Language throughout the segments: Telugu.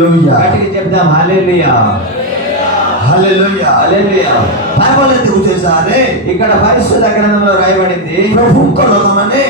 గట్టిగా చెప్దాం హల్లెలూయా హల్లెలూయా హల్లెలూయా. బైబిల్ ఎందుకు చేశారే? ఇక్కడ పరిశుద్ధ గ్రంథంలో రాయబడింది ప్రభుଙ୍କ ଲୋକମାନେ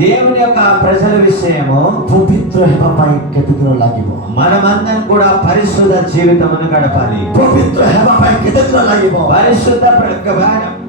దేవుని యొక్క ప్రజల విషయము ପବିତ୍ର ହେବା ପାଇଁ କେତେ ଦିନ ଲାଗିବ? మనమందరం కూడా పరిశుద్ధ జీవితమును గడపాలి. ପବିତ୍ର ହେବା ପାଇଁ କେତେ ଦିନ ଲାଗିବ?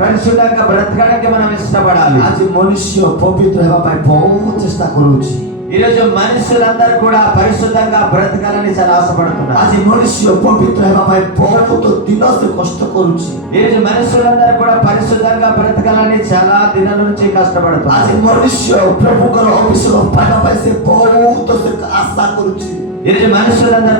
పరిశుద్ధంగా బ్రతకడానికి మనం ఇష్టపడాలి. ଆଜି ମନୁଷ୍ୟ ପବିତ୍ର ହେବା ପାଇଁ ବହୁତ ଚେଷ୍ଟା କରୁଛି. ఈ రోజు మనుషులందరూ కూడా పరిశుద్ధంగా బ్రతకాలని చాలా ఆశపడుతున్నారు. ଆଜି ମନୁଷ୍ୟ ପବିତ୍ର ହେବା ପାଇଁ ବହୁତ ଦିନ ସେ କଷ୍ଟ କରୁଛି. ఈ రోజు మనుషులందరూ కూడా పరిశుద్ధంగా బ్రతకాలని చాలా దినాల నుంచి కష్టపడుతున్నారు. ଆଜି ମନୁଷ୍ୟ ପ୍ରଭୁଙ୍କର ଅଭିଷେକ ପାଇବା ପାଇଁ ସେ ବହୁତ ସେ ଆଶା କରୁଛି. ఈ రోజు మనుషులందరూ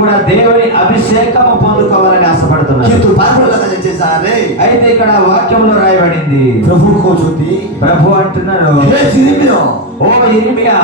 కూడా దేవుని అభిషేకము పొందుకోవాలని ఆశపడుతున్నారు. କିନ୍ତୁ ବାଇబଲ ଲେଖାଯାଇଛି ସାରେ, అయితే ఇక్కడ వాక్యంలో రాయబడింది, ପ୍ରଭୁ କହୁଛନ୍ତି, ప్రభు అంటున్నారు, ହେ ୟିର୍ମୀୟ, ఓ యిర్మీయా,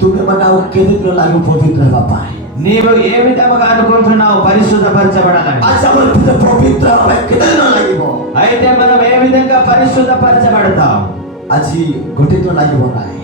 ତୁମେ ମାନେ ଆଉ କେତେ ଦିନ ଲାଗିବ ପବିତ୍ର ହେବା ପାଇଁ? నీవు ఏ విధముగా అనుకుంటున్నావు పరిశుద్ధపరచబడాలని? ଆଜି ଆମର ଭିତରେ ପବିତ୍ର ହେବା ପାଇଁ କେତେ ଦିନ ଲାଗିବ? అయితే మనం ఏ విధంగా పరిశుద్ధపరచబడతాం? ଆଜି ଗୋଟେ ଦିନ ଲାଗିବ ନାହିଁ.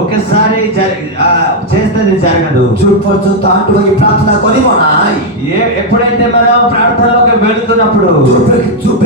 ఒకసారి చేస్తుంది జరగదు. ଯୋଉ ପର୍ଯ୍ୟନ୍ତ ଆଣ୍ଠୁ ଭାଙ୍ଗି ପ୍ରାର୍ଥନା କରିବ ନାହିଁ, ఎప్పుడైతే మనం ప్రార్థనలోకి వెళుతున్నప్పుడు, ଯୋଉ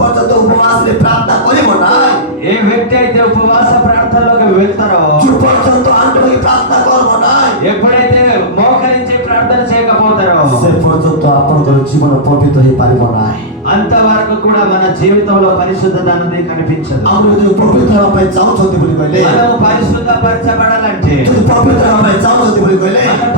ପର୍ଯ୍ୟନ୍ତ ଉପବାସରେ ପ୍ରାର୍ଥନା କରିବ ନାହିଁ, ఏ వ్యక్తి అయితే ఉపవాస ప్రార్థనలోకి వెళ్తారో, ଯୋଉ పର୍ଯ୍ୟନ୍ତ ଆଣ୍ଠୁ ଭାଙ୍ଗି ପ୍ରାର୍ଥନା କରିବ ନାହିଁ, ఎప్పుడైతే మోకరించి ప్రార్థన చేయకపోతారో, ସେ పର୍ଯ୍ୟନ୍ତ ଆପଣଙ୍କର ଜୀବନ ପବିତ୍ର ହେଇପାରିବ ନାହିଁ. అంతవరకు కూడా మన జీవితంలో పరిశుద్ధత అన్నది కనిపించదు. ଆମର ଯଦି ପବିତ୍ର ହେବା ପାଇଁ ଚାହୁଁଛନ୍ତି ବୋଲି କହିଲେ, మనము పరిశుద్ధపరచబడాలంటే, ଯଦି పవిତ୍ର ହେବା ପାଇଁ ଚାହୁଁଛନ୍ତି ବୋଲି କହିଲେ, మనం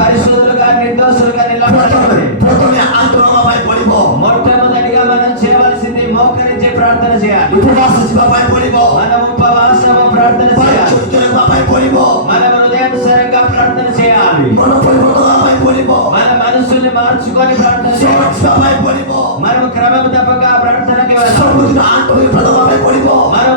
పరిశుద్ధులుగా నిర్దోషులుగా నిలబడాలంటే ପ୍ରଥମେ ଆଣ୍ଠୁ ହେବା ପାଇଁ ପଡିବ. మొట్టమొదటిగా మనం చేయవలసింది మోకరించి ప్రార్థన చేయాలి. ଉପବାସ ଯିବା ପାଇଁ ପଡିବ. మనం ఉపవాసము ప్రార్థన చేయాలి. ପରିଚୟ ହେବା ପାଇଁ ପଡିବ. మన హృదయానుసారంగా ప్రార్థన చేయాలి. ମନ ପରିବର୍ତ୍ତନ ହେବା ପାଇଁ ପଡିବ. మన మనసుని మార్చుకొని ప్రార్థన చేయాలి. ଯିବା ପାଇଁ ପଡିବ. మనం క్రమం తప్పక ప్రార్థనకి వెళ్ళాలి. ସବୁଦିନ ଆଣ୍ଠୁ ହୋଇ ପ୍ରାର୍ଥନା ହେବା ପାଇଁ ପଡିବ. మనం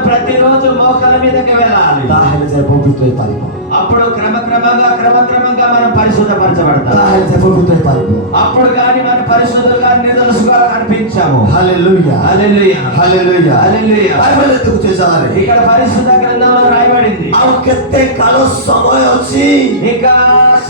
ప్రతిరోజు మోకాల మీదకి వెళ్ళాలి. ତାହେଲେ ସେ ପବିତ୍ର ହେଇପାରିବ. అప్పుడు క్రమక్రమంగా మనం పరిశుద్ధపరచబడతాం. ତାହେଲେ ସେ ପବିତ୍ର ହେଇପାରିବ. అప్పుడు కానీ మనం పరిశుద్ధులుగా నిర్దోషులుగా కనిపించాము. హల్లెలూయా హల్లెలూయా హల్లెలూయా హల్లెలూయా. బైబిల్ ఎందుకు చేశారు? ఇక్కడ పరిశుద్ధ గ్రంథంలో రాయబడింది, ଆଉ କେତେ କାଳ ସମୟ ଅଛି? ఇంకా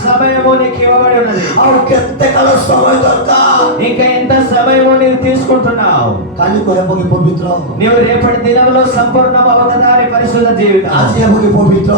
సమయము నీకు ఇవ్వబడి ఉన్నది. ଆଉ କେତେ କାଳ ସମୟ ଦରକାର? ఇంకా ఎంత సమయము నీవు తీసుకుంటున్నావు? କାଲି ହେବ କି ପବିତ୍ର? నీవు రేపటి దినంలో సంపూర్ణం అవుతుందా నీ పరిశుద్ధ జీవితం? ଆଜି ହେବ କି పవిତ୍ର?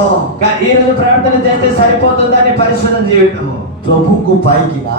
ఈ రోజు ప్రార్థన చేస్తే సరిపోతుందా నీ పరిశుద్ధ జీవితము? ప్రభువుకు ପାଇକିନା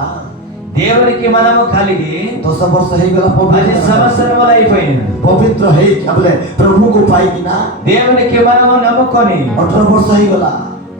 దేవునికి మనము కలిగి 10 ବର୍ଷ ହେଇଗଲା 10 ପବିତ୍ର సంవత్సరములు అయిపోయింది. ପବିତ୍ର ହେଇ ବୋଲେ ప్రభువుకు ପାଇକିନା దేవునికి మనము నమ్ముకొని 18 ବର୍ଷ ହେଇଗଲା,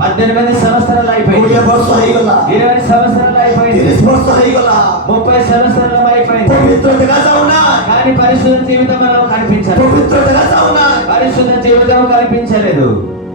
18 సంవత్సరాలు అయిపోయింది, 20 ବର୍ଷ ହେଇଗଲା, 20 సంవత్సరాలు అయిపోయింది, 30 ବର୍ଷ ହେଇଗଲା, 30 సంవత్సరాలు అయిపోయింది. ପବିତ୍ର ଦେଖାଯାଉନା, కానీ పరిశుద్ధ జీవితం మనలో కనిపించలేదు. ପବିତ୍ର ଦେଖାଯାଉନା. పరిశుద్ధ జీవితం కనిపించలేదు.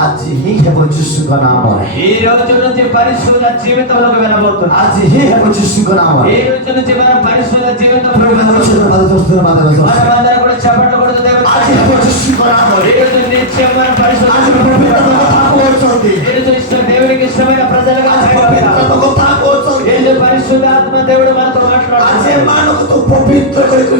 ଆଜି ହିଁ ହେବ ଯୀଶୁଙ୍କ ନାମରେ. ఈ రోజు నుంచి పరిశుద్ధ జీవితంలోకి వెళ్ళబోతున్నాం. ଆଜି ହିଁ ହେବ ଯୀଶୁଙ୍କ ନାମରେ. ఈ రోజు నుంచి మనం పరిశుద్ధ జీవితంలోకి మనమందరం కూడా చప్పట్లు కొడుతూ దేవుని ଆଜି ହେବ ଯୀଶୁଙ୍କ ନାମରେ. ఈ రోజు నిత్యం మనం పరిశుద్ధ ଆଜି ପବିତ୍ର କଥା କହୁଛନ୍ତି. ఈ రోజు దేవునికి ఇష్టమైన ప్రజలుగా ଆଜି ପବିତ୍ର କଥା କହୁଛନ୍ତି. ఈ రోజు పరిశుద్ధాత్మ దేవుడు మనతో ଆଜି మాట్లాడుతున్నాడు. ଏମାନଙ୍କୁ ତୁ పవిତ୍ର କରିକି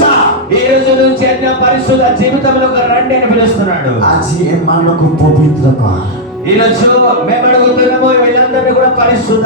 ଯା. ఈ రోజు నుంచి అన్ని పరిశుద్ధ జీవితంలోకి రండి అని పిలుస్తున్నాడు. ଆଜି ଏମାନଙ୍କୁ ପବିତ୍ର କର. ఈ రోజు మేము అడుగుతున్నాము, వీళ్ళందరినీ కూడా పరిశుద్ధ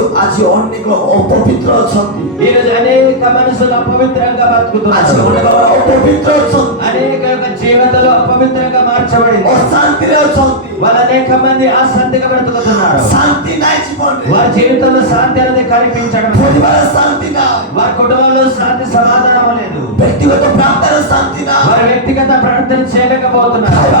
ଆଜି ଅନେକ ଅପବିତ୍ର ଅଛନ୍ତି. ఈ రోజు అనేక మనుషులు అపవిత్రంగా ଆଜି బతుకుతున్నారు. ଅନେକ ଅପବିତ୍ର ଅଛନ୍ତି. అనేక జీవితంలో అపవిత్రంగా మార్చబడింది. ଅଶାନ୍ତିରେ ଅଛନ୍ତି. వాళ్ళు అనేక మంది అశాంతిగా బ్రతుకుతున్నారు. ଶାନ୍ତି ନାହିଁ ଜୀବନରେ. వారి జీవితంలో శాంతి అనేది కనిపించడం లేదు. ପରିବାରରେ ଶାନ୍ତି ନାହିଁ. వారి కుటుంబంలో శాంతి సమాధానం లేదు. ବ୍ୟକ୍ତିଗତ ପ୍ରାପ୍ତରେ ଶାନ୍ତି ନାହିଁ. వారి వ్యక్తిగత ప్రార్థన చేయలేకపోతున్నారు. ଖାଇବା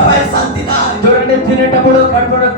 ପାଇଁ ଶାନ୍ତି ନାହିଁ. చూడండి, తినేటప్పుడు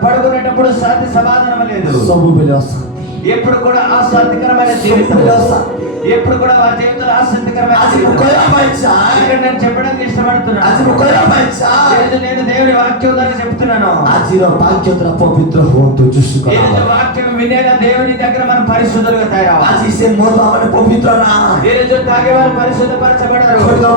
పడుకునేటప్పుడు శాంతి సమాధానం లేదు. ସବୁବେଳେ ଅଶାନ୍ତି. ఎప్పుడు కూడా అశాంతికరమైన జీవితం. ସବୁବେଳେ ଅଶାନ୍ତି. ఎప్పుడు కూడా వారి జీవితంలో అశాంతికరమైన ଆଜି ମୁଁ జీవితం. କହିବା ପାଇଁ ଚାହେଁ, ఇక్కడ నేను చెప్పడానికి ఇష్టపడుతున్నాను. ଆଜି ମୁଁ କହିବା ପାଇଁ ଚାହେଁ, ఈరోజు నేను దేవుని వాక్యం ద్వారా చెప్తున్నాను. ଆଜିର ବାକ୍ୟ ଦ୍ୱାରା పవిତ୍ର ହୁଅନ୍ତୁ ଯୀଶୁଙ୍କ ఈరోజు ନାମରେ. వాక్యం వినేలా దేవుని దగ్గర మనం పరిశుద్ధులుగా తయారవ్వాలి. ଆଜି ସେ ମଦ ମାନେ పవిତ୍ର ନାହିଁ. ఈరోజు తాగేవారు పరిశుద్ధపరచబడరు. ଖୋଲିବା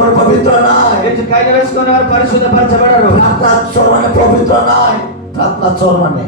ମାନେ పవిତ୍ର ନାହିଁ. ఈరోజు కైలు వేసుకునే వారు పరిశుద్ధపరచబడరు. ପ୍ରାର୍ଥନା ଚୋର ମାନେ ପବିତ୍ର ନାହିଁ. ପ୍ରାର୍ଥନା ଚୋର ମାନେ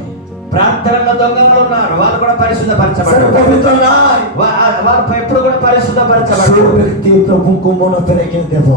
ప్రార్థనలో దొంగలు ఉన్నారు, వాళ్ళు కూడా ସେ పరిశుద్ధపరచబడరు. ପବିତ୍ର ନାହିଁ. వాళ్ళు ఎప్పుడు కూడా ଯୋଉ పరిశుద్ధపరచబడరు. ବ୍ୟକ୍ତି ପ୍ରଭୁଙ୍କୁ ମନ ପେରେକେ ଦେବ,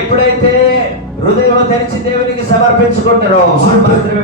ఎప్పుడైతే హృదయం తెరిచి దేవునికి సమర్పించుకుంటారో వారు మాత్రమే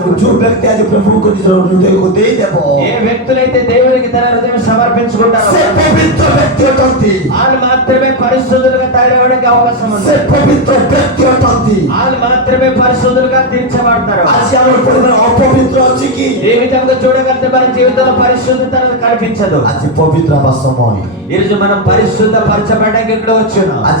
जो व्यक्ति आज प्रभु को निज हृदय को दे देबो ఏ వ్యక్తులైతే దేవునికి తన హృదయం సమర్పించుకుంటారో से पवित्र व्यक्ति अटंती వాళ్ళు మాత్రమే పరిశుద్ధులుగా తయారవడానికి అవకాశం ఉంది से पवित्र व्यक्ति अटंती వాళ్ళు మాత్రమే పరిశుద్ధులుగా తీర్చబడతారు आज हमर परिवार अपवित्र अछि की ఏ విధంగా చూడగలిగితే మన జీవితంలో పరిశుద్ధత కనిపించదు आज पवित्र हवा समय ఈ రోజు మనం పరిశుద్ధ పరచబడడానికి ఇక్కడ వచ్చాము आज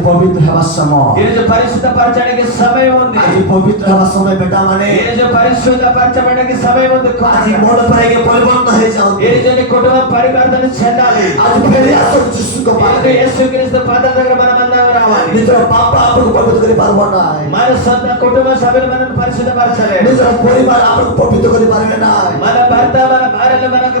पवित्र हवा समय ఈ రోజు పరిశుద్ధ పరచడానికి సమయం ఉంది आज पवित्र हवा समय बेटा माने ఈ రోజు పరిశుద్ధ పరచబడడానికి సమయం ఉంది आज मोड़ पर के परिवर्तन हो जाओ ఈ రోజు నీ కుటుంబం పరివర్తన చెందాలి आज फिर आसो जिसु को ఈ రోజు యేసుక్రీస్తు పాదాల దగ్గర మనమందరం రావాలి निज पाप आपको पवित्र करी पारबो ना మన సొంత కుటుంబ సభ్యులు మనల్ని పరిశుద్ధపరచలేరు निज परिवार आपको पवित्र करी पारबे ना మన భర్త మన భార్యలు మనకు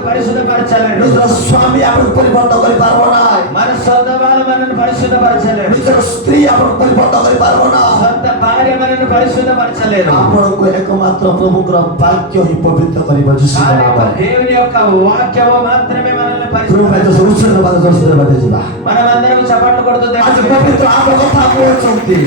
పరిశుద్ధపరచలేరు निज स्वामी आपको परिवर्तन करी पारबो ना మన సొంత వాళ్ళు మనల్ని పరిశుద్ధపరచలేరు निज स्त्री आपको परिवर्तन करी पारबो ना సొంత భార్య మనల్ని పరిశుద్ధపరచలేరు आपको एकमात्र प्रभु का वाक्य ही पवित्र करिबो जिसु కానీ नाम దేవుని యొక్క వాక్యము మాత్రమే మనల్ని प्रभु में तो పరిశుద్ధపరచగలదు सोचने बाद जोर से जीवा మనమందరం చప్పట్లు కొడుతూ आज దేవుని पवित्र आप कथा बोलछंती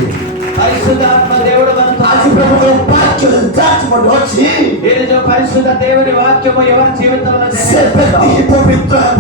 పరిశుద్ధాత్మ దేవుడు మనతో आज प्रभु का वाक्य जजमेंट अछि ఈ రోజు పరిశుద్ధ దేవుని వాక్యము ఎవరి జీవితంలో से व्यक्ति ही पवित्र है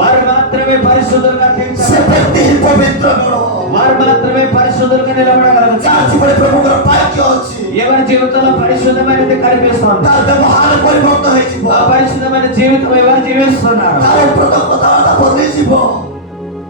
వారు మాత్రమే పరిశుద్ధులుగా से తీర్చబడతారు व्यक्ति ही पवित्र है వారు మాత్రమే పరిశుద్ధులుగా నిలబడగలుగుతారు आज प्रभु का वाक्य अछि ఎవరి జీవితంలో పరిశుద్ధమైనది కనిపిస్తుంది तार व्यवहार परिवर्तन है जीव ఆ పరిశుద్ధమైన జీవితం ఎవరు జీవిస్తున్నారు तार प्रथम कथा बदली जीव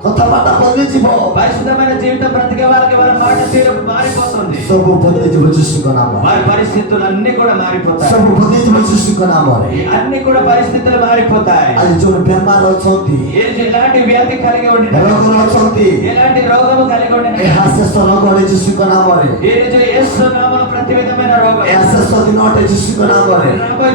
कथा बाटा बदली जीव పరిశుద్ధమైన జీవితం బ్రతికే వాళ్ళకి వాళ్ళ మాట తీరు మారిపోతుంది सब बदली जीव जिसु का नाम है వారి పరిస్థితులు అన్ని కూడా మారిపోతాయి सब बदली जीव जिसु का नाम है అన్ని కూడా పరిస్థితులు మారిపోతాయి आज जो बेमार अछंती ఏ ఎలాంటి వ్యాధి కలిగి ఉండిన रोग अछंती ఎలాంటి రోగము కలిగి ఉండిన ए हास्य रोग है जिसु का नाम है ఈ రోజు యేసు నామములో ప్రతి విధమైన రోగం ए हास्य दिनोट है जिसु का नाम है రాబోయే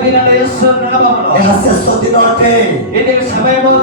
దినాల్లో యేసు నామములో ए हास्य दिनोट है ఇది సమయము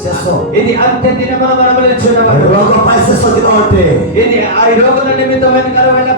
शेषो ఇది అంత్య దినమున మనము నిలుచున్నాము रोग पाए शेष दिनोट है ఇది ఆ రోగుల నిమిత్తమైన కలవైన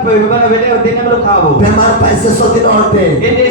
వెళ్ళే దినములు కావు बेमार पाए शेष दिनोट है ఇది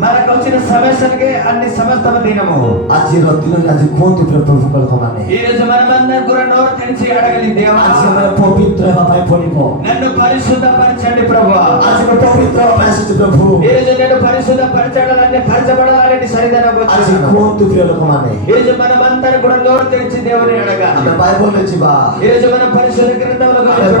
మనకు వచ్చిన సమస్యలకి అన్ని సమస్తమ దినము आज दिन आज कौन प्रभु को माने ఈ రోజు మనమందరం కూడా నోరు తెరిచి అడగాలి దేవా आज हमारा पवित्र है भाई पड़िबो నన్ను పరిశుద్ధపరచండి ప్రభువా आज में पवित्र है प्रभु ఈ రోజు నన్ను పరిశుద్ధపరచడాలని పరచబడాలని సరిదనకు आज వచ్చాను कौन लोक माने ఈ రోజు మనమందరం కూడా నోరు తెరిచి దేవుని అడగాలి हमें बाइबल में जीवा ఈ రోజు మనం పరిశుద్ధ గ్రంథంలోకి हमें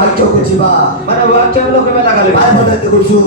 वाक्य को जीवा మన వాక్యంలోకి వెళ్ళగలిగి बाइबल में देखछु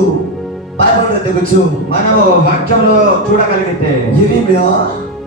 बाइबल में देखछु మనం వాక్యంలో చూడగలిగితే यिरिमिया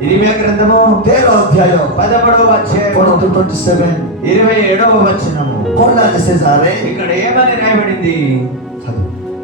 ఇరిమియా గ్రంథము 13 अध्याय 11వ అధ్యాయం 27 27వ వచనము कौन लाने से जा रहे ఇక్కడ ఏమని రాయబడింది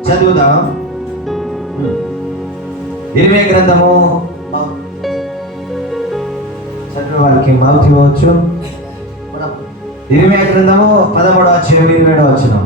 చదువుదాం ఇరిమియా గ్రంథము చదివే వాళ్ళకి మౌత్ ఇవ్వచ్చు ఇరిమియా గ్రంథము 11వ అధ్యాయం 27వ వచనం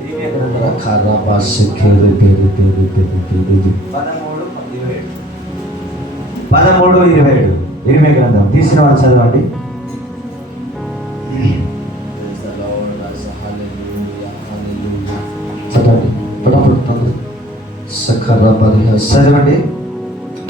ఇరిమియా గ్రంథము खराबा से खेले तेरे 13:27 ఇరిమియా గ్రంథం తీసిన వాళ్ళు చదవండి चलो फटाफट सखराबा చదవండి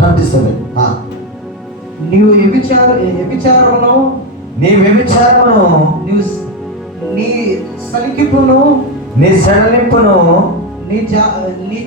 27 हां నీవు వ్యభిచారమును నీ వ్యభిచారమును నీ సలికింపును నీ సడలింపును నీ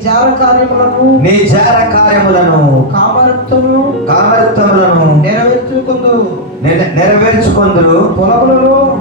జార కార్యములను నీ జార కార్యములను కామరత్వములను నెరవేర్చుకొందురు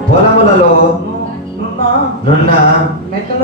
పొలములలో నున్న మెట్టల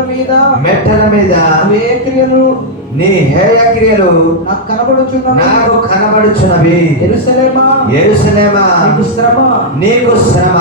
మీద నీ హేయ క్రియలు నాకు కనబడుచున్నవి యెరూషలేమా నీకు శ్రమ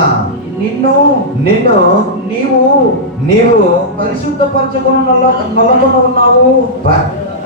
నీవు పరిశుద్ధపరచుకొని నొల్లకొని ఉన్నావు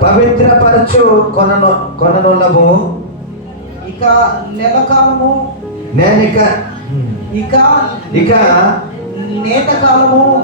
పవిత్రపరచు కొననులము ఇక నెల కాలము ఇక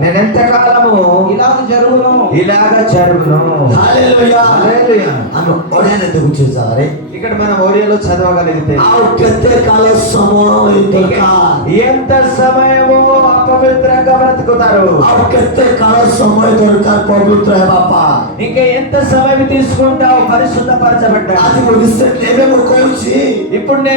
నేనెంత కాలము ఇలాగ జరుగును हालेलुया हालेलुया हम ओडियाने देखु जारे ఇక్కడ మనం ఓడియాలో చదవగలిగితే आउ केते काल समय दरकार ఎంత సమయము అపవిత్రంగా బ్రతుకుతారు आउ केते काल समय दरकार पवित्र है बापा ఇంకా ఎంత సమయం తీసుకుంటావు పరిశుద్ధపరచబడ్డా आज वो रिसेंटली एमे मो कहूची ఇప్పుడు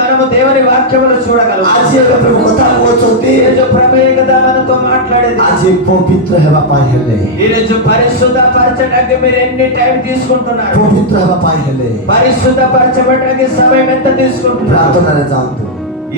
మనము దేవుని వాక్యములో చూడగలము आज ये प्रभु कथा बोलछंती जो ప్రభు యొక్క కదా మనతో మాట్లాడేది. आज पवित्र हेबा पाई हेले ఈ రోజు పరిశుద్ధ పరచడానికి మీరు ఎన్ని టైం తీసుకుంటున్నారు? पवित्र हेबा पाई हेले పరిశుద్ధ పరచబడడానికి సమయం ఎంత తీసుకుంటున్నారు? प्रार्थना रे जाओ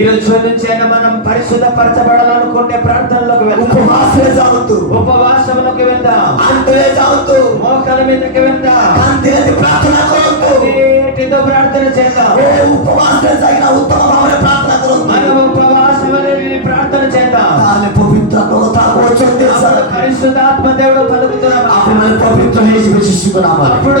ఈ రోజు నుంచి అయినా మనం పరిశుద్ధ పరచబడాలనుకుంటే ప్రార్థనలోకి వెళ్దాం, उपवास रे जाओ ఉపవాసంలోకి వెళ్దాం, अंतरे जाओ మోకాల మీదకి వెళ్దాం, कांते प्रार्थना करो నీటితో ప్రార్థన చేద్దాం. ओ उपवास रे जाइना उत्तम भावने प्रार्थना करो మనం ఉపవాసంలో ప్రార్థన చేద్దాం. ताले पवित्र কথা বলতে স্যার పరిశుద్ధాత్మ దేవుడు పలుకుతున్నాడు. আপনার পবিত্র হয়ে যাবে শিশুর নাম అప్పుడు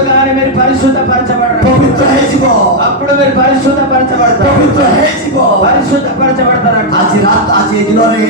కానీ మీరు పరిశుద్ధ పరచబడరు. পবিত্র হয়ে যাব అప్పుడు మీరు పరిశుద్ధ పరచబడతారు. পবিত্র হয়ে যাব పరిశుద్ధ పరచబడతారు. আজ রাত আজ এই দিনে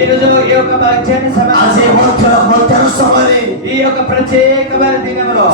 ఈ రోజు ఈ యొక్క మధ్యాహ్న আজ এই సమయం, মধ্যাহ্ন সময়ে ఈ యొక్క ప్రత్యేకమైన దినములో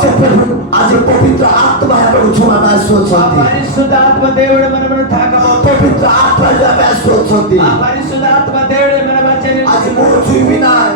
আজ পবিত্র আত্মা আপনাকে ছোঁয়া ব্যস্ত ఆ হচ্ছেন పరిశుద్ధాత్మ దేవుడు మనము తాకబోతున్నాడు. পবিত্র আত্মা ব্যস্ত হচ্ছেন ఆ పరిశుద్ధాత్మ దేవుడు మన మధ్యలో আজ মোর ছুঁইবি নাই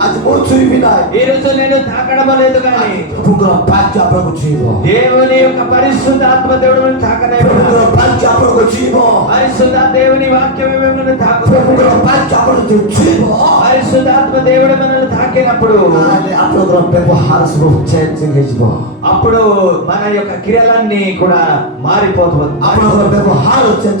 আজ মোর ছুঁইবি নাই ఈ రోజు నేను తాకడం లేదు కానీ পবিত্র বাক্য আপনাকে ছুঁইব దేవుని యొక్క పరిశుద్ధాత్మ దేవుడు మనల్ని తాకలేదు. পবিত্র বাক্য আপনাকে ছুঁইব పరిశుద్ధ దేవుని వాక్యం మిమ్మల్ని తాకుతుంది. পবিত্র বাক্য আপনাকে ছুঁইব పరిశుద్ధాత్మ దేవుడు మనల్ని తాకినప్పుడు তাহলে আপনার ব্যবহার সব চেঞ্জ হয়ে যাব అప్పుడు మన యొక్క క్రియలన్నీ కూడా మారిపోతుంది. আপনার ব্যবহার চেঞ্জ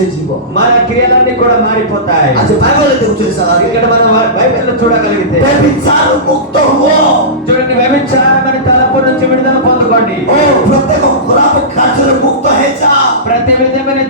হয়ে যাব మన క్రియలన్నీ కూడా మారిపోతాయి. আজ বাইবেলে দেখুছেন স্যার ఇక్కడ మనం బైబిల్లో చూడగలిగితే ব্যভিচার মুক্ত হো చూడండి, వ్యభిచారం అనే తలపు నుంచి విడుదల పొందుకోండి. ও প্রত্যেক খারাপ কাজের মুক্ত হয়ে যা ప్రతి విధమైన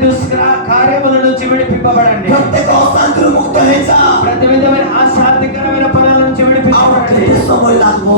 కార్యముల నుంచి విడిపింపబడండి. প্রত্যেক অশান্তির মুক্ত হয়ে যা ప్రతి విధమైన అశాంతికరమైన పనుల నుంచి విడిపింపబడండి. কেতে সময় লাগবো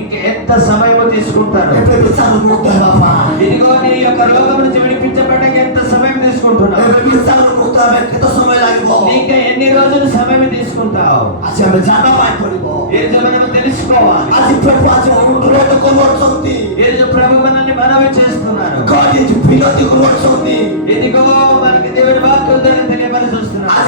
ఇంకా ఎంత సమయం తీసుకుంటారు? এবে বিচার মুক্ত হওয়া পায় ఇదిగో నీ యొక్క రోగం నుంచి విడిపించబడడానికి ఎంత సమయం తీసుకుంటున్నావు? এবে বিচার মুক্ত হবে কত সময় লাগবো ఇంకా ఎన్ని రోజులు సమయం తీసుకుంటావు? আজ আমরা জানা পাই পড়িব ఈ రోజు మనం తెలుసుకోవాలి. আজ প্রভু আজ অনুরোধ করছন্তি ఈ రోజు ప్రభు మనల్ని మనవి చేస్తున్నారు. God is বিনতি করছন্তি ఇదిగో మనకి దేవుడి వాక్యం ద్వారా తెలియమని చూస్తున్నారు. আজ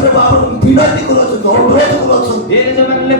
প্রভু আপন বিনতি করছন্তি অনুরোধ করছন্তি ఈ రోజు మనల్ని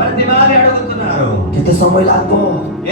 ప్రతిమాలి అడుగుతున్నారు. কেতে সময় লাগবো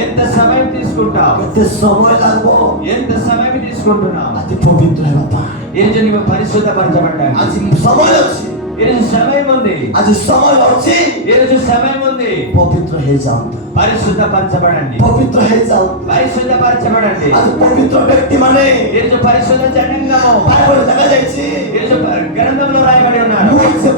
ఎంత సమయం తీసుకుంటావు? কেতে সময় লাগবো ఎంత సమయం తీసుకుంటున్నావు? আজ পবিত্র হওয়া পায় ఈ రోజు నీవు పరిశుద్ధపరచబడ్డావు. আজ সময় আছে ఈ రోజు సమయం ఉంది. আজ সময় আছে ఈ రోజు సమయం ఉంది. পবিত্র হয়ে যাও పరిశుద్ధపరచబడండి. পবিত্র হয়ে যাও పరిశుద్ధపరచబడండి. আজ পবিত্র ব্যক্তি মানে ఈ రోజు పరిశుద్ధ జనాంగము বাইবেলে দেখা যাচ্ছে ఈ రోజు గ్రంథంలో రాయబడి ఉన్నారు. মోসে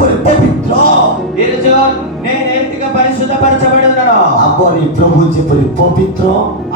বলে পবিত্র ఈ రోజు నేను ఏ రీతిగా పరిశుద్ధపరచబడి ఉన్నానో আমরি প্রভু যেপরি পবিত্র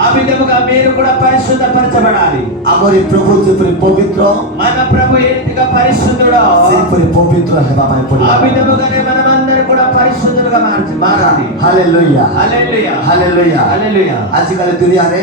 ఆ విధముగా మీరు కూడా పరిశుద్ధపరచబడాలి. আমরি প্রভু যেপরি পবিত্র మన ప్రభు ఏ రీతిగా పరిశుద్ధుడో সেইপরি পবিত্র হেবা পাই পড়ি ఆ విధముగానే మనమందరం కూడా పరిశుద్ధులుగా మారాలి. হালেলুয়া హల్లెలూయా, হালেলুয়া హల్లెలూయా. আজকাল দুনিয়ারে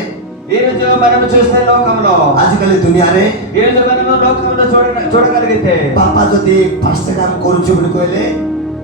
ఈ రోజు మనం చూస్తే లోకంలో আজকাল দুনিয়ারে ఈ రోజు మనము లోకంలో చూడగలిగితే বাপা যদি পাঁচটা কাম করছে বলে কইলে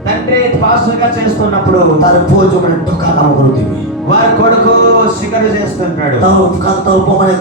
తండ్రి పాస్టర్ గా చేస్తున్నప్పుడు তার পুଅ মানে ঢোকা কাম করে দিবি వారి కొడుకు సిగరెట్ చేస్తుంటాడు. তার মানে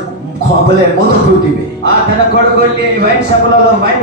বলে মদ করে দিবে ఆ తన కొడుకు వెళ్ళి వైన్ షాపులలో వైన్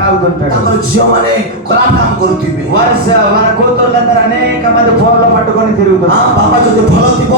తాగుతుంటాడు. আমার ঝিও মানে কলা কাম করে দিবে వారి కూతుర్లందరూ అనేక మంది ఫోన్లో పట్టుకొని తిరుగుతున్నారు. বাবা যদি ভালো দিব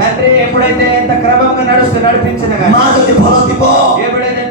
తండ్రి ఎప్పుడైతే ఎంత క్రమంగా నడిపించిన মা যদি ভালো দিব ఎప్పుడైతే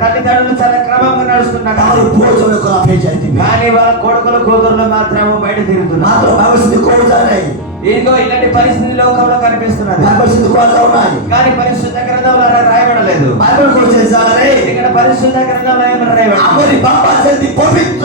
తల్లిదండ్రులు చాలా క్రమంగా నడుస్తున్నారు আমার পুଅ জনে কলা পেয়ে যাই দিবে కానీ వాళ్ళ కొడుకుల కూతుర్లు మాత్రం బయట తిరుగుతున్నారు. মাত্র বাবার সাথে কোন যায় নাই ఇదిగో ఇలాంటి పరిస్థితి లోకంలో కనిపిస్తున్నది. বাবার সাথে কোন যাও নাই కానీ పరిశుద్ధ గ్రంథంలో రాయబడలేదు. বাইবেল কোছে জানে ఇక్కడ పరిశుద్ధ గ్రంథంలో ఏమని రాయబడలేదు? আমরি বাবা যদি পবিত্র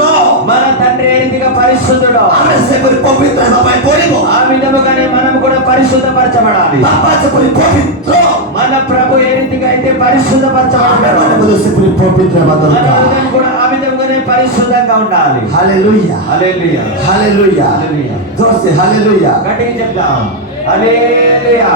మన తండ్రి ఏ రీతిగా పరిశుద్ధుడో আমরা সেপরি পবিত্র হবাই পড়িব ఆ విధముగానే మనం కూడా పరిశుద్ధపరచబడాలి. বাবা যেপরি পবিত্র మన ప్రభు ఏ రీతిగా అయితే আমরা పరిశుద్ధపరచబడ్డాడో মানে বলে সেপরি পবিত্র হবা మన দরকার హృదయం కూడా ఆ విధముగానే పరిశుద్ధంగా ఉండాలి. হালেলুয়া హల్లెలూయా, হালেলুয়া హల్లెలూయా. জোরসে হালেলুয়া గట్టిగా చెప్దాం హల్లెలూయా.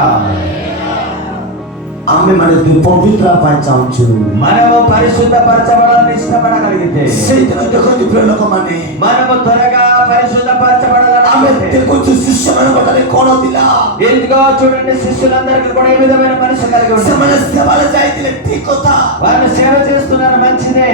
আমি মানে তুই পবিত্র পাই চাচ্ছু మనము పరిశుద్ధపరచబడాలని ఇష్టపడగలిగితే সেই দিন দেখুন প্রিয় লোক মানে మనము త్వరగా আমি పరిశుద్ధపరచబడాలని দেখুছি শিষ্য ମାନଙ୍କ কাছে কোন দিলা ఎందుకో చూడండి, శిష్యులందరికీ కూడా ఏ విధమైన మనసు కలిగి ఉన్నారు. ସେମାନେ ସେବାରେ ଯାଇଥିଲେ ଠିକ କଥା వారిని సేవ చేస్తున్నారు, మంచిదే.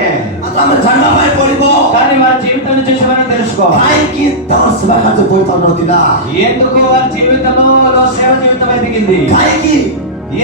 ଆମେ ଜାଣିବା ପାଇଁ ପଡିବ కానీ వారి జీవితాన్ని చూసి మనం తెలుసుకోవాలి. କାହିଁକି ତାଙ୍କର ସେବା କାର୍ଯ୍ୟ କରିପାରୁନଥିଲା ఎందుకు వారి జీవితంలో సేవ జీవితం ఎదిగింది? କାହିଁକି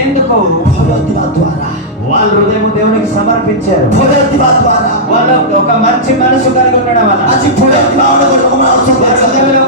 ఎందుకు? ଭୟ ଥିବା ଦ୍ୱାରା వాళ్ళ హృదయం దేవునికి సమర్పించారు. ଭୟ ଥିବା ଦ୍ୱାରା వాళ్ళు ఒక మంచి మనసు కలిగి ఉండడం వల్ల ଆଜି ଭୟ ଥିବା ଅନେକ ଲୋକମାନେ వారి ଅଛନ୍ତି హృదయంలో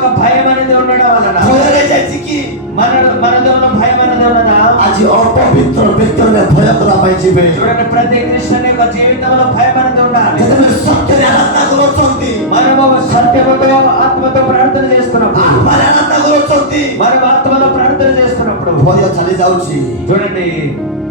ଆଜି ଅପବିତ୍ର ବ୍ୟକ୍ତିମାନେ ଭୟ କରିବା ପାଇଁ ଯିବେ। చూడండి, ప్రతి క్రిస్టియన్ యొక్క జీవితంలో భయం అనేది ఉండాలి. ଯେତେବେଳେ ସତ୍ୟରେ ଆରାଧନା କରୁଛନ୍ତି, మనము సత్యముతో ఆత్మతో ప్రార్థన చేస్తున్నప్పుడు, ଆତ୍ମାରେ ଆରାଧନା କରୁଛନ୍ତି, మనం ఆత్మలో ప్రార్థన చేస్తున్నప్పుడు ଭୟ ଚାଲି ଯାଉଛି। చూడండి,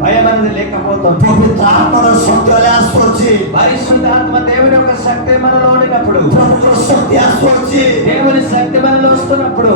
భయం అనేది లేకపోతుంది. ପବିତ୍ର ଆତ୍ମାର ସତ୍ୟରେ ଆସୁଅଛି, పరిశుద్ధ ఆత్మ దేవుని యొక్క శక్తి మనలో ఉండినప్పుడు, ପ୍ରଭୁଙ୍କର ଶକ୍ତି ଆସୁଅଛି। దేవుని శక్తి మనలో వస్తున్నప్పుడు,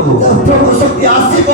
ପ୍ରଭୁ ଶକ୍ତି ଆସିବ,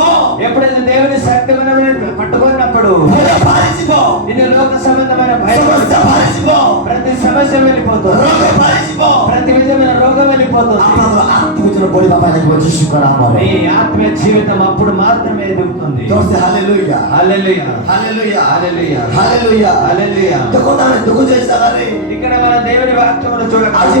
ఎప్పుడైతే దేవుని శక్తి మనం పట్టుకున్నప్పుడు ଭୟ ବାହାରିଯିବ, ఇది లోక సంబంధమైన భయం, ସମସ୍ୟା ବାହାରିଯିବ, ప్రతి సమస్య వెళ్ళిపోతుంది, ରୋଗ ବାହାରିଯିବ। ప్రతి విధమైన రోగం వెళ్ళిపోతుంది. ଆପଣଙ୍କର ଆତ୍ମବିଚାର ବଢିବା ପାଇଁ ଲାଗିବ ଯୀଶୁଙ୍କ ନାମରେ। మీ ఆత్మీయ జీవితం అప్పుడు మాత్రమే ఎదుగుతుంది. ଜୋରସେ hallelujah, hallelujah, hallelujah, hallelujah, hallelujah. హల్లెలూయా. ଦେଖନ୍ତୁ ଆମେ ଦେଖୁଛେ ଏ ଜାଗାରେ ఇక్కడ మన దేవుని వాక్యమును ଆଜି చూడండి.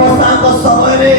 ମଶାଙ୍କ ସମୟରେ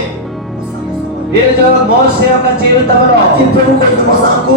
ఈరోజు మోసే యొక్క జీవితంలో ଆଜି ପ୍ରଭୁ କହିଲେ ମଶାଙ୍କୁ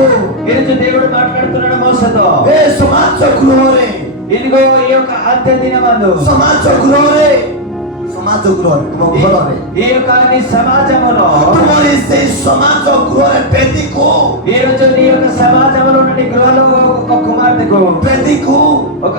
ఈరోజు దేవుడు మాట్లాడుతున్నాడు మోసతో. ଏ ସମାଜ ଗୃହରେ, ఇదిగో ఈ యొక్క అంత్య దినమందు ସମାଜ గృహରେ, ସମାଜ ଗୃହରେ, ତୁମ ଘରରେ, ఈ యొక్క నీ సమాజములో, ତୁମରି ସେଇ ସମାଜ ଗୃହରେ ବେଦୀକୁ, ఈ రోజు నీ యొక్క సమాజంలో నీ గృహలో ఒక కుమార్తెకు ବେଦୀକୁ, ఒక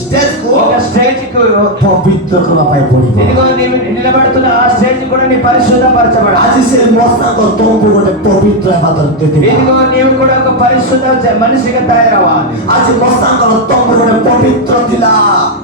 ଷ୍ଟେଜକୁ స్టేజ్ కు ପବିତ୍ର କରିବା ପାଇଁ ପଡିବ। ఇదిగో నీవు నిలబడుతున్న ఆ స్టేజ్ కూడా నీ పరిశుద్ధపరచబడాలి. ଆଜି ସେ ମଶାଙ୍କ ତମକୁ ଗୋଟେ ପବିତ୍ର ହେବା ଦରକାର। ఇదిగో నీవు కూడా ఒక పరిశుద్ధ మనిషిగా తయారవ్వాలి. ଆଜି ମଶାଙ୍କର ତମକୁ ଗୋଟେ పవిత్ర ଥିଲା।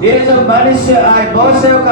ఈ రోజు మనిషి ఆ మోసే యొక్క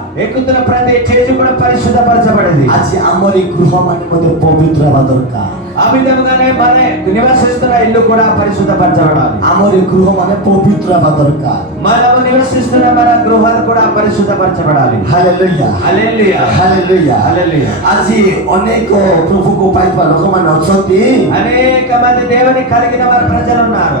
ఎక్కుతున్న ప్రతి స్టేజ్ కూడా పరిశుద్ధపరచబడింది. ଆଜି ଆମରି ଗୃହ ମାନେ ମଧ୍ୟ ପବିତ୍ର ହେବା ଦରକାର। ఆ విధంగానే మన నివసిస్తున్న ఇల్లు కూడా పరిశుద్ధపరచబడాలి. ଆମରି ଗୃହ ମାନେ ପବିତ୍ର ହେବା ଦରକାର। మనము నివసిస్తున్న మన గృహాలు కూడా పరిశుద్ధపరచబడాలి. Hallelujah, hallelujah, hallelujah. హల్లెలూయా. ଆଜି ଅନେକ ପ୍ରଭୁକୁ ପାଇଥିବା ଲୋକମାନେ ଅଛନ୍ତି, అనేక మంది దేవుని కలిగిన వారి ప్రజలు ఉన్నారు.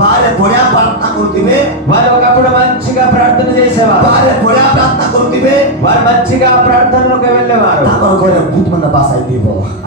ବାହାରେ ବଢିଆ ପ୍ରାର୍ଥନା କରୁଥିବେ, వారు ఒకప్పుడు మంచిగా ప్రార్థన చేసేవారు, ବାହାରେ ବଢିଆ ପ୍ରାର୍ଥନା କରୁଥିବେ, వారు మంచిగా ప్రార్థనలోకి వెళ్ళేవారు. ତାଙ୍କର ଘରେ ଭୂତ ମାନେ ବାସ ହେଇଥିବ,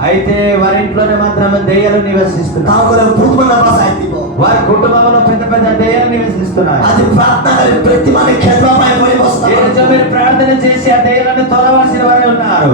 అయితే వారి ఇంట్లోనే మాత్రం దెయ్యాలు నివసిస్తున్నారు. ତାଙ୍କ ଘରେ ଭୂତ ମାନେ ବାସ ହେଇଥିବ। వారి కుటుంబంలో పెద్ద పెద్ద దెయ్యాలు నివసిస్తున్నాయి. ଆଜି ପ୍ରାର୍ଥନା କରି ବ୍ୟକ୍ତି ମାନେ ଖେଦବା ପାଇଁ ପଡିବ। ఈ రోజు మీరు ప్రార్థన చేసి ఆ దెయ్యాలను తొలవాల్సిన వారు ఉన్నారు.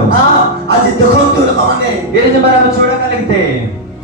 ଆଜି ଦେଖନ୍ତୁ ଲୋକମାନେ, ఈ రోజు మనం చూడగలిగితే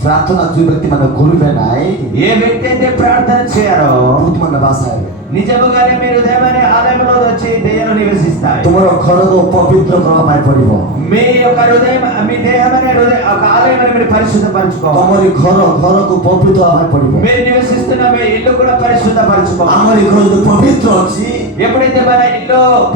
ପ୍ରାର୍ଥନା ଯୋଉ ବ୍ୟକ୍ତି ମାନେ କରିବେ ନାହିଁ, ఏ వ్యక్తి అయితే ప్రార్థన చేయారో ଭୂତ ମାନେ ବାସ ହେବେ। నిజముగానే మీరు దేవని ఆలయంలో వచ్చి దెయ్యాలు నివసిస్తాయి. ତୁମର ଘରକୁ ପବିତ୍ର କରିବା ପାଇଁ ପଡିବ। మీ యొక్క హృదయం, మీ దేహం అనే ఒక ఆలయం మీరు పరిశుద్ధపరచుకోవాలి. ତମରି ଘରକୁ ପବିତ୍ର ହେବା ପାଇଁ ପଡିବ। మీరు నివసిస్తున్న మీ ఇల్లు కూడా పరిశుద్ధపరచుకోవాలి. ଆମରି ଘର ଯଦି ପବିତ୍ର ଅଛି, ఎప్పుడైతే మన ఇల్లు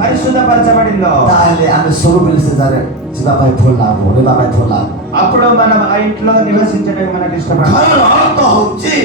పరిశుద్ధపరచబడిందో ତାହେଲେ ଆମେ ସବୁବେଳେ ସେ ଜାଗାରେ ଯିବା ପାଇଁ ଭଲ ଲାଗବ, ରହିବା ପାଇଁ ଭଲ ଲାଗବ। అప్పుడు మనం ఆ ఇంట్లో నివసించడానికి మనకి ఇష్టపడతాం. ଘରର ଅର୍ଥ ହଉଛି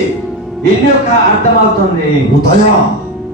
ఇల్లు యొక్క అర్థం అవుతుంది ହୃଦୟ।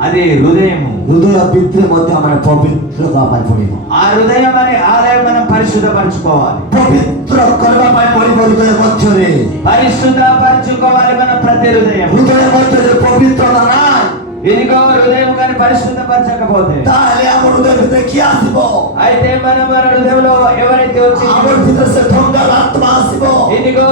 అది హృదయము. ହୃଦୟ ଭିତରେ ମଧ୍ୟ ଆମେ ପବିତ୍ର ହେବା ପାଇଁ ପଡିବ। ఆ హృదయం అనే ఆలయం మనం పరిశుద్ధపరచుకోవాలి. ପବିତ୍ର କରିବା ପାଇଁ ପଡିବ। ହୃଦୟ ମଧ୍ୟରେ, పరిశుద్ధపరచుకోవాలి మన ప్రతి హృదయం. ହୃଦୟ ମଧ୍ୟରେ ପବିତ୍ରତା ନାହିଁ, ఇదిగో హృదయం కానీ పరిశుద్ధపరచకపోతే ତାହେଲେ ଆମ ହୃଦୟ ଭିତରେ କିଏ ଆସିବ? అయితే మన హృదయంలో ఎవరైతే వచ్చి ଆମ ଭିତରେ ସେ ଠଙ୍ଗାର ଆତ୍ମା ଆସିବ, ఇదిగో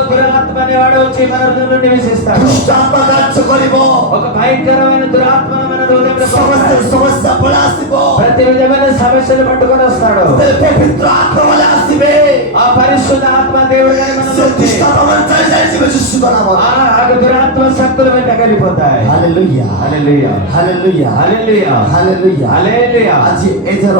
దురాత్మ అనేవాడు వచ్చి మన హృదయంలో నివసిస్తాడు. ଦୁଷ୍ଟ ଆତ୍ମା କାର୍ଯ୍ୟ କରିବ, ఒక భయంకరమైన దురాత్మ మన హృదయంలో ସମସ୍ୟା ପଳେଇ ଆସିବ। ప్రతి విధమైన సమస్యలు పట్టుకొని వస్తాడు. ସେ ପବିତ୍ର ଆତ୍ମା ମାନେ ଆସିବେ, ఆ పరిశుద్ధ ఆత్మ దేవుడు గాని ସେ మనలో ఉంటే ଦୁଷ୍ଟ ଆତ୍ମା ମାନେ ଚାଲି ଯାଇଯିବେ ଯୀଶୁଙ୍କ ନାମରେ। ఆ దురాత్మ శక్తులు వెంట కలిపోతాయి. Hallelujah, hallelujah, hallelujah, hallelujah, hallelujah. హల్లెలూయా. ଆଜି ଏ ଜାଗାରେ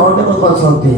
ଅନେକ ଲୋକ ଅଛନ୍ତି,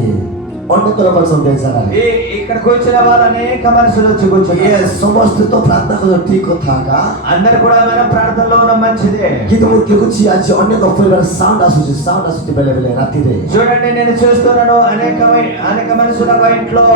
ଅନେକ ଲୋକ ଅଛନ୍ତି ଏ ଜାଗାରେ। ఇక్కడికి వచ్చిన వాళ్ళు అనేక మనుషులు వచ్చి కూర్చున్నారు. ସମସ୍ତେ ତ ପ୍ରାର୍ଥନା କରିବା ଠିକ କଥା ଆକା, అందరు కూడా మనం ప్రార్థనలో ఉన్న మంచిదే. କିନ୍ତୁ ମୁଁ ଦେଖୁଛି ଆଜି ଅନେକ ପରିବାର ସାଉଣ୍ଡ ଆସୁଛି ବେଳେ ବେଳେ ରାତିରେ। చూడండి, నేను చూస్తున్నాను అనేక మనుషుల ఇంట్లో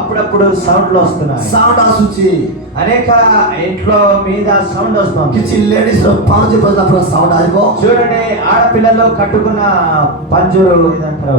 అప్పుడప్పుడు సౌండ్లు వస్తున్నాయి. ସାଉଣ୍ଡ ଆସୁଛି, అనేక ఇంట్లో మీద సౌండ్ వస్తుంది. କିଛି ଲେଡିଜ ର ପାଉଁଜି ବଜିଲା ପୁରା ସାଉଣ୍ଡ ଆସିବ। చూడండి, ఆడపిల్లలు కట్టుకున్న పంజురు ఇదంటారు,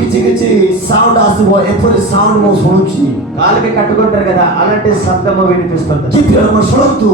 କିଛି ସାଉଣ୍ଡ ଆସିବ। ଏପରି ସାଉଣ୍ଡ ମୁଁ ଶୁଣୁଛି, కాలుకి కట్టుకుంటారు కదా, అలాంటి శబ్దము వినిపిస్తుంది. କି ପିଲା ଶୁଣନ୍ତୁ,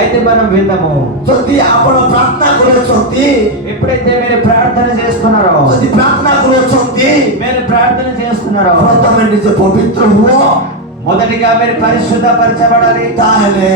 అయితే మనం విందాము. ଯଦି ଆପଣ ପ୍ରାର୍ଥନା କରୁଛନ୍ତି, ఎప్పుడైతే మీరు ప్రార్థన చేస్తున్నారో, ଯଦି ପ୍ରାର୍ଥନା କରୁଛନ୍ତି, మీరు ప్రార్థన చేస్తున్నారో ପ୍ରଥମେ ନିଜେ ପବିତ୍ର ହୁଅ, మొదటిగా మీరు పరిశుద్ధపరచబడాలి. ତାହେଲେ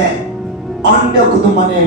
ଅନ୍ୟକୁ ତୁମମାନେ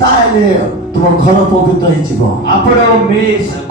ତାହେଲେ ତୁମ ଘର ପବିତ୍ର ହେଇଯିବ। అప్పుడు మీ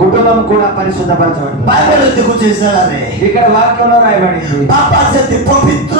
కుటుంబం కూడా పరిశుద్ధపరచబడుతుంది. ବାଇବେଲ ଦେଖୁଛି ଏ ଜାଗାରେ ఇక్కడ వాక్యంలో రాయబడింది, ବାପା ଯେତେ ପବିତ୍ର,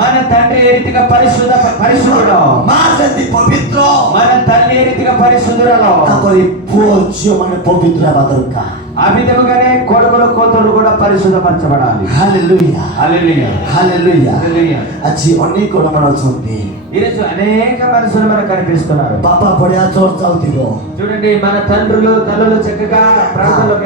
మన తండ్రి ఏ రీతిగా పరిశుద్ధుడు, ମା ସେମିତି ପବିତ୍ର, మన తల్లి ఏ రీతిగా పరిశుద్ధురాలో, ତାଙ୍କରି ପୁଅ ଝିଅ ମାନେ ପବିତ୍ର ହେବା ଦରକାର। ఆ విధముగానే కొడుకులు కూతురు కూడా పరిశుద్ధపరచబడాలి। Hallelujah hallelujah hallelujah. హల్లెలూయా। ଆଜି ଅନେକ ଲୋକମାନେ ଅଛନ୍ତି, ఈరోజు అనేక మనుషులు మనకు కనిపిస్తున్నారు। ବାପା ବଢିଆ ଚର୍ଚ୍ଚ ଯାଉଥିବ, చూడండి, మన తండ్రులు తల్లులు చక్కగా ప్రార్థనలోకి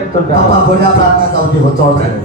వెళ్తుంటారు। ବାପା ବଢିଆ ପ୍ରାର୍ଥନା ଯାଉଥିବ ଚର୍ଚ୍ଚରେ,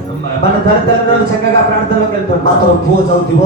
మన తల్లిదండ్రులు చక్కగా ప్రార్థనలోకి వెళ్తుంటారు। ମାତ୍ର ପୁଅ ଯାଉଥିବ,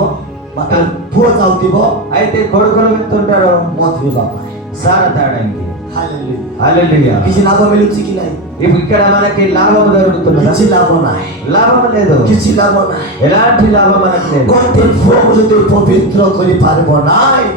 ମାତ୍ର ପୁଅ ଯାଉଥିବ అయితే కొడుకులు వెళ్తుంటారు ମତ ବାପା। సార తాడానికి। ହାଲେଲୁୟା। హల్లెలూయా। କିଛି ଲାଭ ମିଳୁଛି କି ନାହିଁ? ఇక్కడ మనకి లాభం దొరుకుతుంది, କିଛି ଲାଭ ନାହିଁ, లాభం లేదు, କିଛି ଲାଭ ନାହିଁ। ఎలాంటి లాభం మనకు లేదు। ଗୋଟେ ପୁଅକୁ ଯଦି ପବିତ୍ର କରିପାରିବ ନାହିଁ,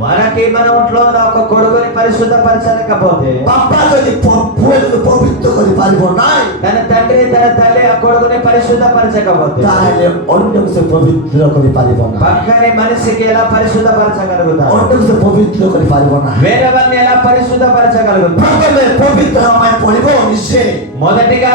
మనకి మన ఒంట్లో ఉన్న ఒక కొడుకుని పరిశుద్ధపరచలేకపోతే, ବାପା ଯଦି ପୁଅକୁ ପବିତ୍ର କରିପାରିବ ନାହିଁ, తన తండ్రి తన తల్లి ఆ కొడుకుని పరిశుద్ధపరచకపోతే, ତାହେଲେ ଅନ୍ୟକୁ ସେ ପବିତ୍ର କରିପାରିବ ନାହିଁ, పక్కనే మనిషికి ఎలా పరిశుద్ధపరచగలుగుతారు? ଅନ୍ୟକୁ ସେ పవిତ୍ର କରିପାରିବ ନାହିଁ। వేరే వాళ్ళని ఎలా పరిశుద్ధపరచగలుగుతారు? ପ୍ରଥମେ ପବିତ୍ର ହେବା ପାଇଁ ପଡ଼ିବ ନିଜେ। మొదటిగా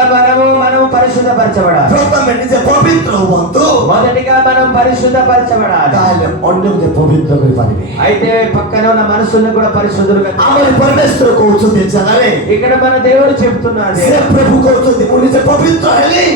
మనము పరిశుద్ధపరచబడాలి। ପ୍ରଥମେ ନିଜେ ପବିତ୍ର ହୁଅନ୍ତୁ, మొదటిగా మనం పరిశుద్ధపరచబడాలి। ତାହେଲେ ଅନ୍ୟକୁ ସେ ପବିତ୍ର କରିପାରିବେ। అయితే పక్కన ఉన్న మనుషుల్ని కూడా పరిశుద్ధులుగా ଆମର ପରମେଶ୍ୱର କହୁଛନ୍ତି ଏ ଜାଗାରେ, ఇక్కడ మన దేవుడు చెప్తున్నాడు। ସେ ପ୍ରଭୁ କହୁଛନ୍ତି ମୁଁ ନିଜେ ପବିତ୍ର ହେଲି,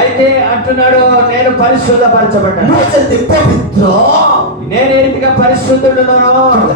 అయితే అంటున్నాడు, నేను పరిశుద్ధపరచబడ్డాను। ମୁଁ ଯେମିତି ପବିତ୍ର నేను ఏ రీతిగా పరిశుద్ధుడునో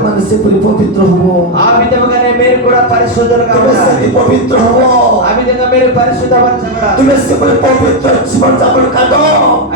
ମାନେ ସେପରି ପବିତ୍ର ହବ, ఆ విధముగానే మీరు కూడా పరిశుద్ధులుగా ତୁମେ ఉండాలి। ସେମିତି ପବିତ୍ର ହବ, ఆ విధంగా మీరు పరిశుద్ధపరచబడాలి। ତୁମେ ସେପରି ପବିତ୍ର ଜୀବନ ଯାପନ କାଟ,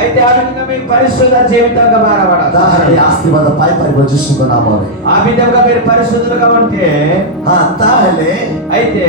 అయితే ఆ విధంగా మీరు పరిశుద్ధ జీవితంగా మారబడాలి। ତାହେଲେ ଆଶୀର୍ବାଦ ପାଇପାରିବ ଯୀଶୁଙ୍କ ନାମରେ। ఆ విధంగా మీరు పరిశుద్ధులుగా ఉంటే ତାହେଲେ అయితే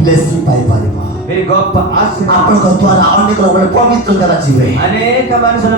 ବ୍ଲେସିଂ ପାଇପାରିବ। మీరు గొప్ప ఆశీర్వాదం, ଆପଣଙ୍କ ଦ୍ୱାରା ଅନେକ ଲୋକମାନେ ପବିତ୍ର ଜାଗା ଯିବେ, అనేక మనుషుల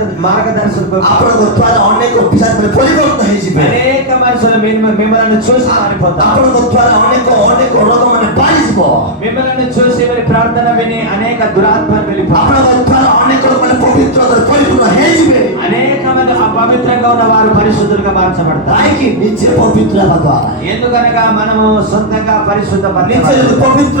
మార్గదర్శకులు, ଆପଣଙ୍କ ଦ୍ୱାରା ଅନେକ ପିଲାମାନେ ପରିବର୍ତ୍ତନ ହେଇଯିବେ, అనేక మనుషులు మిమ్మల్ని చూసి మారిపోతారు। ଆପଣଙ୍କ ଦ୍ୱାରା ଅନେକ ଅନେକ ରୋଗ ମାନେ ବାହାରିଯିବ, మిమ్మల్ని చూసి మరి ప్రార్థన విని అనేక దురాత్మలు వెళ్ళిపోతారు। ଆପଣଙ୍କ ଦ୍ୱାରା ଅନେକ ଲୋକମାନେ ପବିତ୍ରତାରେ ପରିପୂର୍ଣ୍ଣ ହେଇଯିବେ। అనేక మంది అపవిత్రంగా ఉన్న వారు పరిశుద్ధులుగా మార్చబడతారు। କାହିଁକି? ନିଜେ ପବିତ୍ର ହେବା ଦ୍ୱାରା। ఎందుకనగా మనము సొంతంగా ନିଜେ పరిశుద్ధపరచబడాలి। ଯଦି ପବିତ୍ର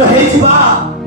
ହେଇଯିବା,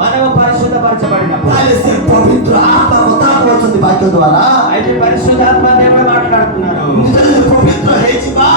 మనము పరిశుద్ధపరచబడినప్పుడు ତାହେଲେ ସେ ପବିତ୍ର ଆତ୍ମା କଥା କହୁଛନ୍ତି ବାକ୍ୟ ଦ୍ୱାରା। అయితే పరిశుద్ధాత్మ దేవుడు మాట్లాడుతున్నారు। ନିଜେ ଯଦି ପବିତ୍ର ହେଇଯିବା,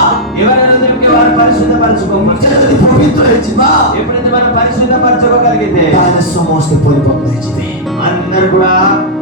ఎవరి హృదయంకి వారు పరిశుద్ధపరచుకోవచ్చు। ନିଜେ ଯଦି పవిତ୍ର ହେଇଯିବା, ఎప్పుడైతే మనం పరిశుద్ధపరచుకోగలిగితే ତାହେଲେ ସମସ୍ତେ ପରିବର୍ତ୍ତନ ହେଇଯିବେ, అందరూ కూడా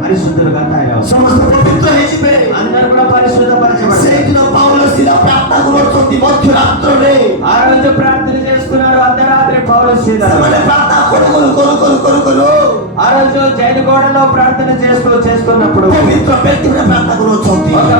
పరిశుద్ధులుగా తయారవుతారు। ସମସ୍ତେ ପବିତ୍ର ହେଇଯିବେ। అందరూ కూడా పరిశుద్ధపరచబడతారు। ସେଇଦିନ ପାଉଲ ଶିଲା ପ୍ରାର୍ଥନା କରୁଛନ୍ତି ମଧ୍ୟରାତ୍ରରେ, ఆ రోజు ప్రార్థన చేస్తున్నారు అర్ధరాత్రి పౌలు సీలాలు। ସେମାନେ ପ୍ରାର୍ଥନା କରୁ କରୁ କରୁ କରୁ କରୁ କରୁ ఆ రోజు జైలు గోడలో ప్రార్థన చేస్తున్నప్పుడు ପବିତ୍ର ବ୍ୟକ୍ତିମାନେ ପ୍ରାର୍ଥନା କରୁଛନ୍ତି, ఒక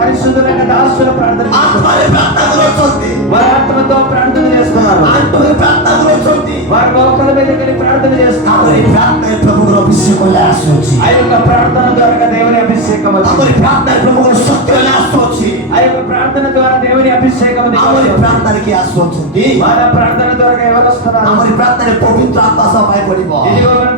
పరిశుద్ధులైన దాసులు ప్రార్థన చేస్తున్నారు। ଆତ୍ମାରେ ପ୍ରାର୍ଥନା କରୁଛନ୍ତି, వారి ఆత్మతో ప్రార్థన చేస్తున్నారు। ଆତ୍ମାରେ ପ୍ରାର୍ଥନା କରୁଛନ୍ତି। వారి మోకాళ్ళ మీదకి వెళ్ళి ప్రార్థన చేస్తున్నారు। ଆମରି ପ୍ରାର୍ଥନାରେ ପ୍ରଭୁଙ୍କର ଅଭିଷେକ ହେଲେ ଆସୁଅଛି, ఆ యొక్క ప్రార్థన ద్వారా దేవుని అభిషేకం ଆମରି వచ్చింది। ପ୍ରାର୍ଥନାରେ ପ୍ରଭୁଙ୍କର ସତ୍ୟ ହେଲେ ଆସୁଅଛି, ఆ యొక్క ప్రార్థన ద్వారా దేవుని అభిషేకం ଆମରି వచ్చింది। ପ୍ରାର୍ଥନାରେ କିଏ ଆସୁଅଛନ୍ତି? మన ప్రార్థన ద్వారా ఎవరు వస్తున్నారు? ଆମରି ପ୍ରାର୍ଥନାରେ ପବିତ୍ର ଆତ୍ମା ସହ ପାଇଁ ପଡିବ, ఇదిగో మనం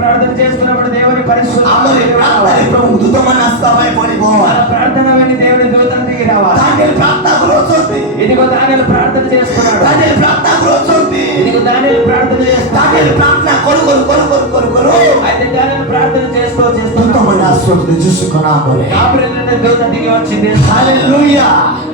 ప్రార్థన చేస్తున్నప్పుడు దేవుని పరిశుద్ధ ଆମରି ପ୍ରାର୍ଥନାରେ ପ୍ରଭୁ ଦୂତମାନେ ଆସିବା ପାଇଁ ପଡିବ। మన ప్రార్థన విని దేవుని దూతలు దిగి రావాలి। ଦାନିଏଲ ପ୍ରାର୍ଥନା କରୁଛନ୍ତି, ఇదిగో దానియేలు ప్రార్థన చేస్తున్నాడు। ଦାନିଏଲ ପ୍ରାର୍ଥନା କରୁଛନ୍ତି, ఇదిగో దానియేలు ప్రార్థన చేస్తున్నాడు। ଦାନିଏଲ ପ୍ରାର୍ଥନା କରୁ କରୁ କରୁ కరు కరు కరు అయితే దానియేలు ప్రార్థన చేస్తూ దూతମାନେ ଆସୁଛନ୍ତି ଯୀଶୁଙ୍କ ନାମରେ। గాబ్రియేల్ అనే దూత దిగి వచ్చింది। Hallelujah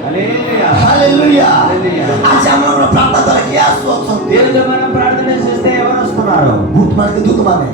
hallelujah hallelujah. హల్లెలూయా। ଆଜି ଆମର ପ୍ରାର୍ଥନା ଦ୍ୱାରା କିଏ ଆସୁଅଛନ୍ତି? ఈ రోజు మనం ప్రార్థన చేస్తే ఎవరు వస్తున్నారు? ଭୂତମାନେ ଦୂତମାନେ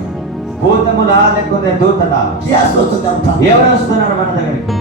భూతములా లేకపోతే దూతలా? କିଏ ଆସୁଅଛନ୍ତି ଆମ ପ୍ରାର୍ଥନା? ఎవరు వస్తున్నారు మన దగ్గరికి?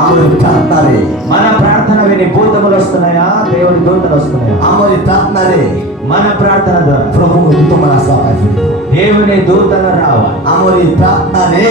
ଆମରି ପ୍ରାର୍ଥନାରେ మన ప్రార్థన విని భూతములు వస్తున్నాయా దేవుని దూతలు వస్తున్నాయా? ଆମରି ପ୍ରାର୍ଥନାରେ మన ప్రార్థన ద్వారా ପ୍ରଭୁଙ୍କ ଦୂତମାନେ ଆସିବା ପାଇଁ ପଡିବ। దేవుని దూతలు రావాలి। ଆମରି ପ୍ରାର୍ଥନାରେ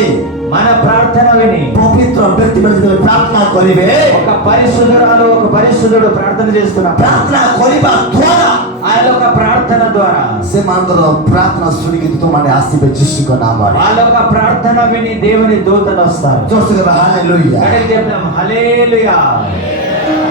మన ప్రార్థన విని ପବିତ୍ର ବ୍ୟକ୍ତିମାନେ ଯେତେବେଳେ ପ୍ରାର୍ଥନା କରିବେ, ఒక పరిశుద్ధురాలు ఒక పరిశుద్ధుడు ప్రార్థన చేస్తున్నారు। ପ୍ରାର୍ଥନା କରିବା ଦ୍ୱାରା ఆయన ఒక ప్రార్థన ద్వారా ସେମାନଙ୍କର ପ୍ରାର୍ଥନା ଶୁଣିକି ଦୂତମାନେ ଆସିବେ ଯୀଶୁଙ୍କ ନାମରେ। వాళ్ళ ఒక ప్రార్థన విని దేవుని దూతలు వస్తారు। ଜୋରସେ କହିବା ହାଲେଲୁୟା। గట్టిగా చెప్దాం హల్లెలూయా।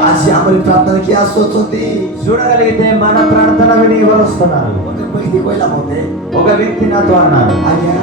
ଆଜି ଆମରି ପ୍ରାର୍ଥନା କିଏ ଆସୁଅଛନ୍ତି? చూడగలిగితే మన ప్రార్థన విని ఎవరు వస్తున్నారు? ଗୋଟେ ବ୍ୟକ୍ତି କହିଲା ମତେ, ఒక వ్యక్తి నాతో అన్నారు, ଆଜ୍ଞା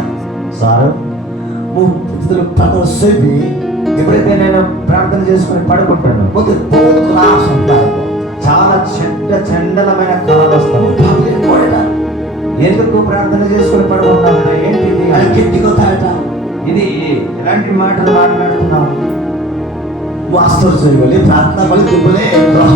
సార్ ମୁଁ ଯେତେବେଳେ ପ୍ରାର୍ଥନା ଶୋଇବି, ఎప్పుడైతే నేను ప్రార్థన చేసుకుని పడుకుంటాను ମତେ ବହୁତ କଳା ଆସନ୍ତା ହେବ। చాలా చండలమైన కళలు వస్తాయి। ଭାବିଲି କ'ଣ ଏଇଟା? ఎందుకు ప్రార్థన చేసుకుని పడుకుంటాను? ఏంటిది? ଆରେ କେମିତି କଥା ଏଇଟା? ఇది ఎలాంటి మాటలు మాట్లాడుతున్నావు? ମୁଁ ଆଶ୍ଚର୍ଯ୍ୟ ହେଇଗଲି ପ୍ରାର୍ଥନା କଲି ତୁ ବୋଲେ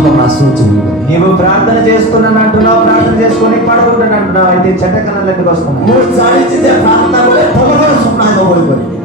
ମୁଁ ଆଶ୍ଚର୍ଯ୍ୟ ହେଇଗଲି నీవు ప్రార్థన చేస్తున్నాను అంటున్నావు, ప్రార్థన చేసుకొని పడుకుంటాను అంటున్నావు, అయితే చెడ్డ కళలు ఎందుకు వస్తున్నాయి? ମୁଁ ଜାଣିଛି ଯେ ପ୍ରାର୍ଥନା କଲେ ଭଲ ଭଲ ସ୍ୱପ୍ନ ଆସିବ ବୋଲି କରିକି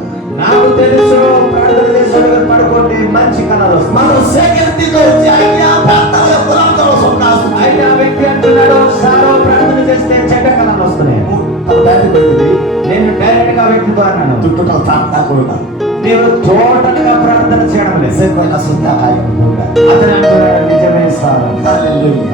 నాకు తెలుసు ప్రార్థన చేసేవాడు పడుకుంటే మంచి కళలు వస్తాయి. ମାତ୍ର ସେ କେମିତି କହୁଛି ଆଜ୍ଞା ପ୍ରାର୍ଥନା କଲେ ଭଲ ଭଲ ସ୍ୱପ୍ନ ଆସୁଛି అయితే ఆ వ్యక్తి అంటున్నాడు సారో ప్రార్థన చేస్తే చెడ్డ కళలు వస్తున్నాయి. ମୁଁ ତାକୁ ଡାଇରେକ୍ଟ କହିଥିଲି నేను డైరెక్ట్ గా వ్యక్తితో అన్నాను, ତୁ ଟୋଟାଲ ପ୍ରାର୍ଥନା କରୁନା నీవు టోటల్ గా ప్రార్థన చేయడం లేదు. ସେ କହିଲା ସନ୍ଧ୍ୟା ଖାଇବାକୁ ପଡିଲା అతను అంటున్నాడు నిజమే సార్.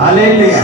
హల్లెలూయా.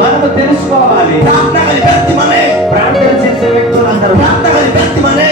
మనము తెలుసుకోవాలి ପ୍ରାର୍ଥନା କରି ବ୍ୟକ୍ତିମାନେ ప్రార్థన చేసే వ్యక్తులందరూ ପ୍ରାର୍ଥନା କରି ବ୍ୟକ୍తిମାନେ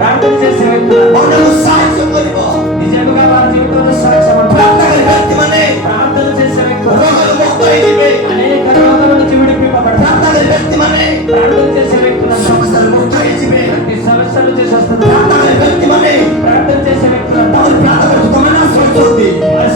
ప్రార్థన చేసే వ్యక్తులు ଅନ୍ୟକୁ ସାହାଯ୍ୟ କରିବ నిజంగా వారి జీవితంలో సాక్ష్యం ఉంటుంది. ପ୍ରାର୍ଥନା କରି ବ୍ୟକ୍ତିମାନେ ప్రార్థన చేసే వ్యక్తులు ରୋଗରୁ ମୁକ୍ତ ହେଇଯିବେ అనేక రోగాల నుంచి విడిపింపబడతారు. ପ୍ରାର୍ଥନା କରି ବ୍ୟକ୍ତିମାନେ ప్రార్థన చేసే వ్యక్తులు ସମସ୍ୟାରୁ ముక్ତ ହେଇଯିବେ ప్రతి సమస్యల నుంచి వస్తుంది. ପ୍ରାର୍ଥନା କରି ବ୍ୟକ୍తిମାନେ ప్రార్థన చేసే వ్యక్తులు ତାଙ୍କର ପ୍ରାର୍ଥନା ଦୂତମାନେ ଆସୁଛନ୍ତି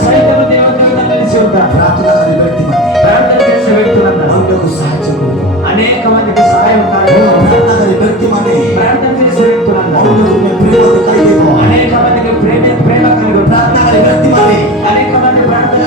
సైతం దేవతలుగా నిలిచి ఉంటారు. ପ୍ରାର୍ଥନା କରି ବ୍ୟକ୍ତିମାନେ ప్రార్థన చేసే వ్యక్తులందరూ ଅନ୍ୟକୁ ସାହାଯ୍ୟ କରିବ అనేక మందికి సహాయం ପ୍ରାର୍ଥନା କରି ବ୍ୟକ୍ତିମାନେ ప్రార్థన చేసే వ్యక్తులందరూ ଅନ୍ୟକୁ ପ୍ରେମ ଦେଖାଇଦେବ అనేక మందికి ప్రేమ కలిగి ପ୍ରାର୍ଥନା କରି ବ୍ୟକ୍ତିମାନେ అనేక మంది ప్రార్థన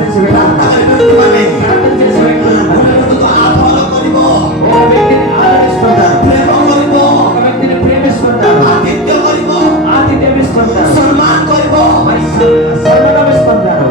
చేసే ପ୍ରାର୍ଥନା କରି ବ୍ୟକ୍ତିମାନେ ప్రార్థన చేసే వ్యక్తులందరూ ଅନ୍ୟକୁ ଆହ୍ୱାନ କରିବ ఒక వ్యక్తిని ఆదరిస్తుంటారు, ପ୍ରେମ କରିବ ఒక వ్యక్తిని ప్రేమిస్తుంటారు, ଆତିథ୍ୟ କରିବ ఆతిథ్యం ఇస్తుంటారు, ସମ୍ମାନ କରିବ మరి సన్మానం ఇస్తుంటారు.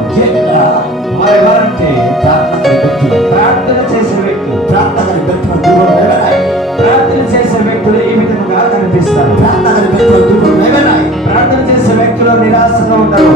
మరి వారంటే ପ୍ରାର୍ଥନା କରି ବ୍ୟକ୍ତି ప్రార్థన చేసే వ్యక్తులు ପ୍ରାର୍ଥନା କରି ବ୍ୟକ୍ତିର ଦୁର୍ବଳ ରହିବେ ନାହିଁ ప్రార్థన చేసే వ్యక్తులు ఈ విధంగా కనిపిస్తారు. ପ୍ରାର୍ଥନା କରି ବ୍ୟକ୍ତିର ଦୁର୍ବଳ ରହିବେ ନାହିଁ ప్రార్థన చేసే వ్యక్తులు నిరాశగా ఉండరు,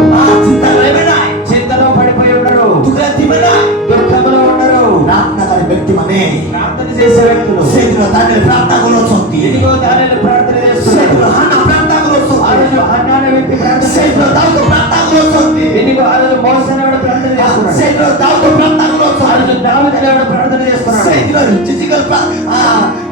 ଚିନ୍ତା ରହିବେ ନାହିଁ చింతలో పడిపోయి ఉండరు, ଦୁଃଖରେ ଥିବେ ନାହିଁ దుఃఖంలో ఉండరు. ପ୍ରାର୍ଥନାକାରୀ ବ୍ୟକ୍ତିମାନେ ప్రార్థన చేసే వ్యక్తులు ସେଇଦିନ ଦାନିଏଲ ପ୍ରାର୍ଥନା କରୁଛନ୍ତି ఇదిగో దానియేలు ప్రార్థన చేస్తున్నాడు. ସେଇଦିନ ହାନା ପ୍ରାର୍ଥନା ఆ କରୁଛନ୍ତି రోజు హన్నా అనే వ్యక్తి ప్రార్థన ସେଇଦିନ చేస్తున్నాడు. ଦାଉଦ ପ୍ରାର୍ଥନା କରୁଛନ୍ତି ఇదిగో ఆ రోజు మోసే అనేవాడు ప్రార్థన చేస్తున్నాడు. ସେଇଦିନ ଦାଉଦ ପ୍ରାର୍ଥନା ఆ రోజు କରୁଛନ୍ତି దావీదు అనేవాడు ప్రార్థన చేస్తున్నాడు. ସେଇଦିନ ହିଜିକିଏଲ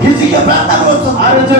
ହିଜିକିଏଲ ପ୍ରାର୍ଥନା କରୁଛନ୍ତି ఆ రోజు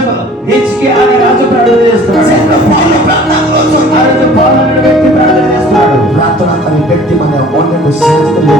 హిజ్కియా అనే రాజు ప్రార్థన చేస్తున్నాడు. ସେଇଦିନ ପౌଲ ପ୍ରାର୍ଥନା ఆ କରୁଛନ୍ତି రోజు పౌలు అనే వ్యక్తి ప్రార్థన చేస్తున్నాడు. ପ୍ରାର୍ଥନାକାରୀ ବ୍ୟକ୍ତିମାନେ ଅନ୍ୟକୁ ସାହାଯ୍ୟ କରିବେ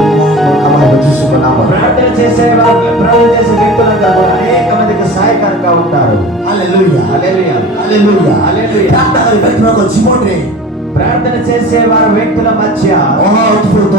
ଆମର ଯୀଶୁଙ୍କ ନାମରେ ప్రార్థన చేసే వ్యక్తులందరూ కూడా అనేక మందికి సహాయకరంగా ఉంటారు. Hallelujah hallelujah. Hallelujah hallelujah. ପ୍ରାର୍ଥନାକାରୀ ବ୍ୟକ୍ତିମାନଙ୍କ ଜୀବନରେ ప్రార్థన చేసే వారి వ్యక్తుల మధ్య ଅଦ୍ଭୁତ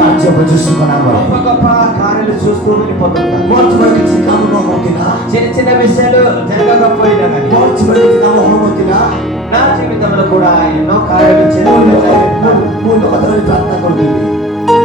କାର୍ଯ୍ୟ ଯୀଶୁଙ୍କ ନାମରେ గొప్ప గొప్ప కార్యాలు చూస్తూ వెళ్ళిపోతుంటారు. ମୋର ଜୀବନରେ କିଛି କାମ ନ ହଉଥିଲା చిన్న చిన్న విషయాలు జరగకపోయినా కానీ ମୋର ଜୀବନରେ କିଛି କାମ ହଉନଥିଲା నా జీవితంలో కూడా ఎన్నో కార్యాలు ମୁଁ ଲୋକତାରେ ପ୍ରାର୍ଥନା କରିଦେବି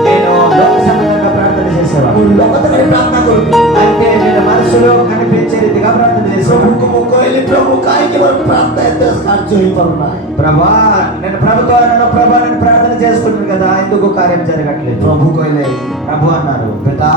నేను లోక సంబంధంగా ప్రార్థన చేసేవాడు. ମୁଁ ଲୋକତାରେ ପ୍ରାର୍ଥନା କରିବି అయితే నేను మనసులో కనిపించే రీతిగా ప్రార్థన చేసేవాడు. ପ୍ରଭୁଙ୍କୁ ମୁଁ କହିଲି ପ୍ରଭୁ କାହିଁକି ମୋର ପ୍ରାର୍ଥନା ଏତେ କାର୍ଯ୍ୟ ହେଇପାରୁନାହିଁ ప్రభా నేను ప్రభుతో అన్నాను, ప్రభా నేను ప్రార్థన చేస్తున్నాను కదా, ఎందుకు కార్యం జరగట్లేదు? ପ୍ରଭୁ କହିଲେ ప్రభు అన్నారు, ବେଟା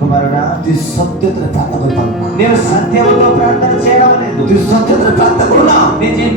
కుమారుడా ତୁ ସତ୍ୟତରେ ପ୍ରାର୍ଥନା କରିପାରୁନା నేను సత్యముతో ప్రార్థన చేయడం లేదు, ତୁ ସତ୍ୟତରେ ପ୍ରାର୍ଥନା କରୁନା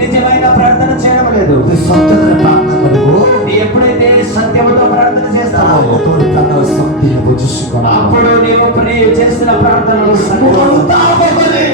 నిజమైన ప్రార్థన చేయడం లేదు. ତୁ ସତ୍ୟତରେ ପ୍ରାର୍ଥନା କରିବୁ నీ ఎప్పుడైతే సత్యముతో ప్రార్థన చేస్తావో ତାହେଲେ ତୋର ପ୍ରାର୍ଥନା ଶକ୍ତି ହେବ ଯୀଶୁଙ୍କ ନାମରେ అప్పుడు నీవు చేసిన ప్రార్థనలు ମୁଁ సత్యం. ଅନୁତାପ କଲି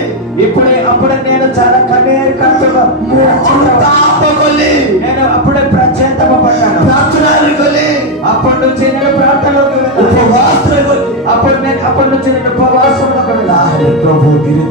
అప్పుడే నేను చాలా కన్నీరు కాచుగా ମୁଁ ଅନୁତାପ କଲି నేను అప్పుడే ప్రత్యేకపడ్డాను. ପ୍ରାର୍ଥନାରେ କଲି అప్పటి నుంచి నేను ప్రార్థనలోకి వెళ్ళాను. ଉପବାସରେ କଲି అప్పటి నుంచి నేను ఉపవాసంలోకి వెళ్ళాను. ତାହେଲେ ପ୍ରଭୁ ଧୀରେ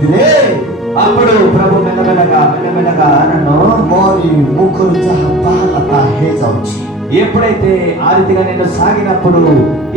ଧୀରେ అప్పుడు ప్రభు మెల్లమెల్లగా నన్ను ମୋରି ମୁଖରୁ ଯାହା ବାହାରିଲା ତାହା ହେଇଯାଉଛି ఎప్పుడైతే ఆ రీతిగా నేను సాగినప్పుడు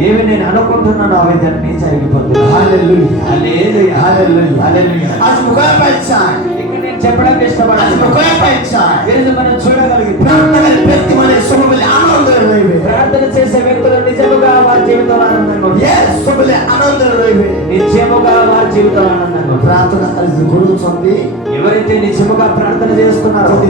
ఏవి నేను అనుకుంటున్నానో అవి దాన్ని జరిగిపోతుంది. Hallelujah hallelujah. ହାଲେଲୁୟା హల్లెలూయా. ଆଜି ମୁଁ କହିବା ପାଇଁ ଚାହେଁ ఇక్కడ నేను చెప్పడానికి ଆଜି ఇష్టపడాలి, ମୁଁ କହିବା ପାଇଁ ଚାହେଁ ఈరోజు మనం చూడగలిగితే ପ୍ରାର୍ଥନାକାରୀ ବ୍ୟକ୍ତିମାନେ ସବୁବେଳେ ଆନନ୍ଦରେ ରହିବେ ప్రార్థన చేసే వ్యక్తులు నిజముగా వారి జీవితంలో ఆనందంగా ఉంటారు. Yes, ସବୁବେଳେ ଆନନ୍ଦରେ ରହିବେ నిజముగా వారి జీవితంలో ఆనందంగా ఉంటారు. ପ୍ରାର୍ଥନାକାରୀ ଯୋଉ କରୁଛନ୍ତି ఎవరైతే నిజముగా ప్రార్థన చేస్తున్నారో, ଯଦି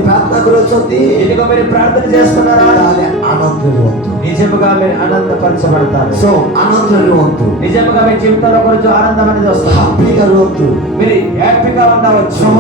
ପ୍ରାର୍ଥନା କରୁଛନ୍ତି ఇదిగో మీరు ప్రార్థన చేస్తున్నారా, ତାହେଲେ ଆନନ୍ଦରେ ରୁହନ୍ତୁ నిజముగా మీరు ఆనందపరచబడతారు. సో ఆనందରେ ରୁହନ୍ତୁ నిజముగా మీ జీవితంలో కొంచెం ఆనందం అనేది వస్తుంది. ହାପିగా ରୁହନ୍ତୁ మీరు హ్యాపీగా ఉండవచ్చు. ସମ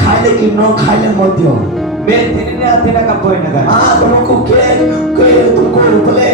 ଖାଇଲେ କି ନ ଖାଇଲେ ମଧ୍ୟ మీరు తినకపోయినా కానీ ତୁମକୁ ତୁମକୁ ବୋଲେ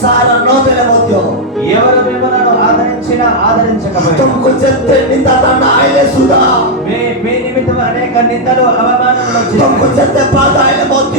ସାର ନ ଦେଲେ ମଧ୍ୟ ఎవరు మిమ్మల్ని ఆదరించినా ఆదరించకపోయినా ତୁମକୁ ଯେତେ ନିନ୍ଦା ତାନ ଆଇଲେ ସୁଦ୍ଧା మీ నిమిత్తం అనేక నిందలు అవమానాలు ତୁମକୁ వచ్చినా, ଯେତେ ବାଧ ଆଇଲେ ମଧ୍ୟ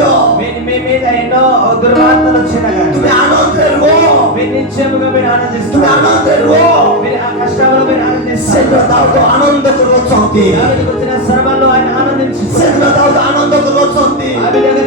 మీ మీద ఎన్నో దుర్వార్తలు వచ్చినా కానీ ତୁମେ ଆନନ୍ଦରେ ରୁହ మీ నిశ్చయముగా మీరు ତୁମେ ఆనందిస్తున్నారు. ଆନନ୍ଦରେ ରୁହ మీరు ఆ కష్టంలో మీరు ఆనందిస్తారు. ସେଦିନ ଦାଉଦ ଆନନ୍ଦ କରୁଅଛନ୍ତି దావీదుకు వచ్చిన శ్రమల్లో ఆయన ఆనందించారు. ସେଦିନ ଦାଉଦ ଆନନ୍ଦ କରୁଅଛନ୍ତି ఆ విధంగా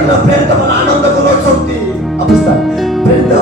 పేతురు ప్రేతమైన ఆనందకు వచ్చి అపస్తలు ప్రేత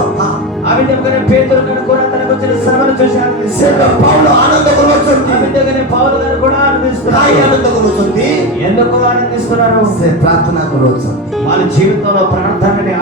ఆ విధంగానే పేతురు గారు కూడా తనకు వచ్చిన శ్రమను చూసి ఆనందిస్తున్నారు. పౌలు ఆనందకు వచ్చి ఆ విధంగానే పౌలు గారు కూడా ఆనందిస్తున్నారు. కాయ ఆనందకు వచ్చి ఎందుకు ఆనందిస్తున్నారు? ప్రార్థనకు వచ్చి వాళ్ళ జీవితంలో ప్రార్థనని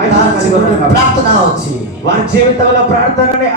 ప్రార్థన వచ్చి వారి జీవితంలో ప్రార్థనని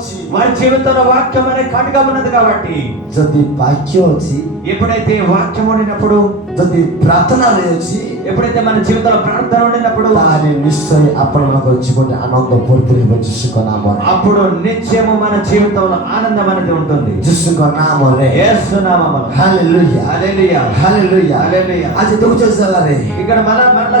వారి జీవితంలో వాక్యం అనే కనుక ఉన్నది కాబట్టి ଯଦି ବାକ୍ୟ ଅଛି ఎప్పుడైతే వాక్యం ఉండినప్పుడు ଯଦି ପ୍ରାର୍ଥନା ଅଛି ఎప్పుడైతే మన జీవితంలో ప్రార్థన ఉండినప్పుడు ତାହେଲେ ନିଶ୍ଚୟ ଆପଣଙ୍କ ଜୀବନରେ ଆନନ୍ଦ ଭର୍ତ୍ତି ହେବ ଯୀଶୁଙ୍କ ନାମରେ అప్పుడు నిత్యము మన జీవితంలో ఆనందం అనేది ఉంటుంది ଯୀଶୁଙ୍କ ନାମରେ యేసు నామములో ହାଲେଲୁୟା హల్లెలూయా ହାଲେଲୁୟା హల్లెలూయా ଆଜି ଦେଖୁଛ ଜାଗାରେ ఇక్కడ మరలా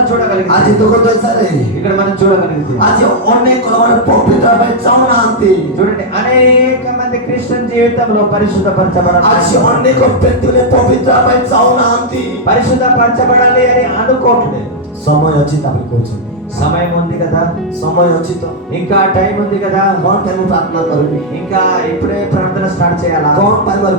చూడగలిగితే ଆଜି ଦେଖୁଛ ଜାଗାରେ ఇక్కడ మనం చూడగలిగితే ଆଜି ଅନେକ ଲୋକମାନେ ପବିତ୍ର ପାଇଁ ଚାହୁଁନାହାନ୍ତି చూడండి అనేక మంది క్రిస్టియన్ జీవితంలో పరిశుద్ధపరచబడాలి ଆଜି ଅନେକ ବ୍ୟକ୍ତିମାନେ ପବିତ୍ର ପାଇଁ ଚାହୁଁନାହାନ୍ତି పరిశుద్ధపరచబడాలి అని అనుకోవట్లేదు. ସମୟ ଅଛି ତାପରେ କହୁଛନ୍ତି సమయం ఉంది కదా, ସମୟ ଅଛି ତ ఇంకా టైం ఉంది కదా, କଣ ପାଇଁ ମୁଁ ପ୍ରାର୍ଥନା କରିବି ఇంకా ఇప్పుడే ప్రార్థన స్టార్ట్ చేయాలా, କଣ ପାଇଁ మరి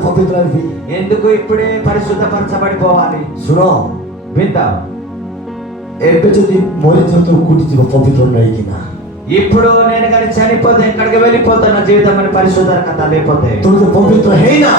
ପବିତ୍ର ହେବି ఎందుకు ఇప్పుడే పరిశుద్ధపరచబడిపోవాలి? ଶୁଣ విందాం. ଏବେ ଯଦି ମରିଯିବ ତ କୋଉଠି ଯିବ ପବିତ୍ର ନେଇକିନା ఇప్పుడు నేను కానీ చనిపోతే ఎక్కడికి వెళ్ళిపోతా? నా జీవితం అని పరిశుద్ధత లేకపోతే, ତୁମେ ତ ପବିତ୍ର ହେଇନା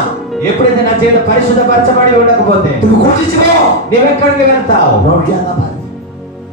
ఎప్పుడైతే నా జీవితం పరిశుద్ధపరచబడి ఉండకపోతే ତୁମେ କୋଉଠି ଯିବ నువ్వెక్కడికి వెళ్తావు? ନରକିଆ가 ବାହାରି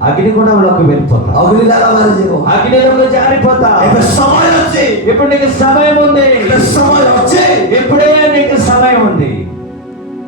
అగ్నిగుండంలోకి వెళ్ళిపోతావు, ଅଗ୍ନି ଜାଗା ବାହାରି ଯିବ అగ్నిలోకి జారిపోతావు. ଏବେ ସମୟ ଅଛି ఇప్పుడు నీకు సమయం ఉంది, ଏବେ ସମୟ ଅଛି ఇప్పుడే నీకు సమయం ఉంది.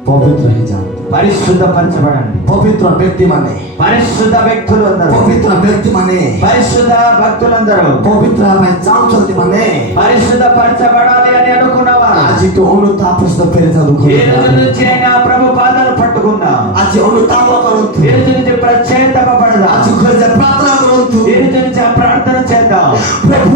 ପବିତ୍ର ହେଇଯାଆନ୍ତୁ పరిశుద్ధపరచబడండి. ପବିତ୍ର ବ୍ୟକ୍ତିମାନେ పరిశుద్ధ వ్యక్తులు అందరూ, ପବିତ୍ର ବ୍ୟକ୍ତିମାନେ పరిశుద్ధ భక్తులందరూ ପବିତ୍ର ହେବା ପାଇଁ ଚାହୁଁଛନ୍ତି ମାନେ పరిశుద్ధపరచబడాలి అని అనుకున్నవారు ଆଜିଠୁ ଅନୁତାପ ସହିତ ଫେରିଥାନ୍ତୁ ఏ రోజు నుంచి అయినా ప్రభు పాదాలు పట్టుకుందాం. ଆଜି ଅନୁତାପ କରନ୍ତୁ ఏ రోజు నుంచి ప్రత్యేకపడదాం. ଆଜି ଘରେ ଯାଇ ପ୍ରାର୍ଥନା କରନ୍ତୁ ఏ రోజు నుంచి ఆ ప్రార్థన చేద్దాం. ପ୍ରଭୁ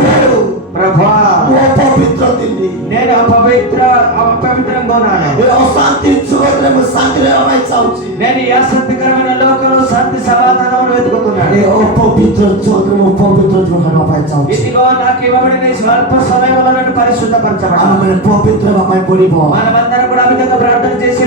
ప్రభా, ମୁଁ ଅପବିତ୍ର ଥିଲି నేను అపవిత్రంగా ఉన్నాను. ଏ ଅଶାନ୍ତି ଜଗତରେ ମୁଁ ଶାନ୍ତି ରହିବା ପାଇଁ ଚାହୁଁଛି నేను ఈ అసంతికరమైన లోకంలో శాంతి సమాధానం వెతుకుతున్నాను. ଏ ଅପବିତ୍ର ଜଗତରେ ମୁଁ ପବିତ୍ର ଜୀବନ ହେବା ପାଇଁ ଚାହୁଁଛି ఇదిగో నాకు ఇవ్వబడిన ఈ స్వల్ప సమయంలో నన్ను పరిశుద్ధపరచబడాలి. ଆମେମାନେ ପବିତ୍ର ହେବା ପାଇଁ ପଡିବ మనమందరం కూడా ఆ విధంగా ప్రార్థన చేసి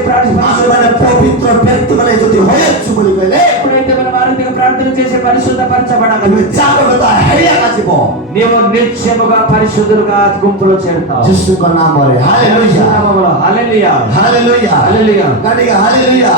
ଆମେମାନେ ପବିତ୍ର ବ୍ୟକ୍ତିମାନେ ଯଦି ହୋଇଛୁ ବୋଲି କହିଲେ ఎప్పుడైతే మనం ఆ రీతిగా ప్రార్థన చేసి పరిశుద్ధపరచబడాలి, ତୁମେ ଜାଗ୍ରତ ହେଇଆକା ଯିବ నీవు నిత్యముగా పరిశుద్ధులుగా గుంపులో చేరుతావు. ଯୀଶୁଙ୍କ ନାମରେ ହାଲେଲୁୟା హల్లెలూయా, ହାଲେଲୁୟା హల్లెలూయా. ଗାଡ଼ିగా ହାଲେଲୁୟା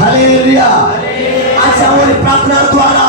ହାଲେଲୁୟା ଆଜି ଆମରି ପ୍ରାର୍ଥନା ଦ୍ୱାରା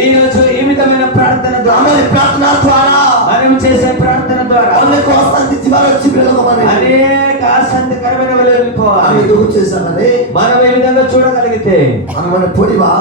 ఈ రోజు ఈ విధమైన ప్రార్థన ద్వారా, ଆମରି ପ୍ରାର୍ଥନା ଦ୍ୱାରା మనం చేసే ప్రార్థన ద్వారా ଅନେକ ଅଶାନ୍ତି ଯିବାର ଅଛି ପ୍ରିୟ ଲୋକମାନେ అనేక ఆసక్తికరమైన వెళ్ళిపోవాలి. ଆମେ ଦେଖୁଛେ ସେମାନେ మనం ఏ విధంగా చూడగలిగితే ଆମେମାନେ ପଢିବା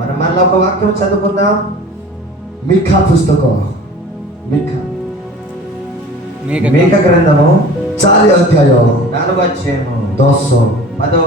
మనం మళ్ళీ ఒక వాక్యం చదువుకుందాం. ମିଖା ପୁସ୍ତକ ମିଖା మీకా గ్రంథము 4 ଅଧ୍ୟାୟ 4వ అధ్యాయము 10 10వ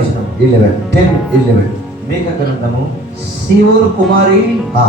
వచనం. 11 మీకా గ్రంథము సియోను కుమారి हा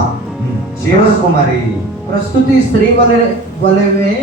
జీవన కుమారి ప్రస్తుతి స్త్రీ వలెవే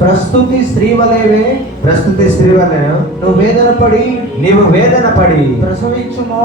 ప్రస్తుతి స్త్రీ వలెవే ప్రస్తుతి స్త్రీ వలెను నువ్వు వేదన పడి నీవు వేదన పడి ప్రసవించుము.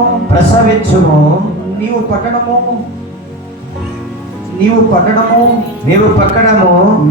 నీవు పట్టణము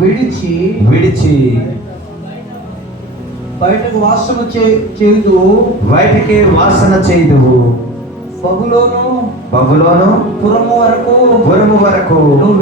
విడిచి బయటకు వాసన చేయదు బయటికి వాసన చేయుదువు. బబులోను పురము వరకు నువ్వు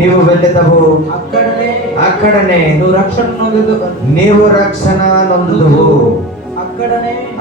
నీవు వెళ్ళెదవు. అక్కడనే నీవు రక్షణ నొందుదువు.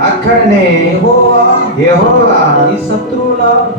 అక్కడనే యెహోవా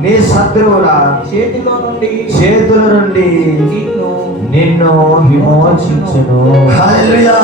నీ శత్రువుల చేతుల నుండి నిన్ను విమోచించును. हालेलुया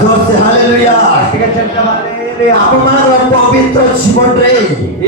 जोर से हालेलुया గట్టిగా చెప్తాం హల్లెలూయా. आपमार पवित्र जीवन रे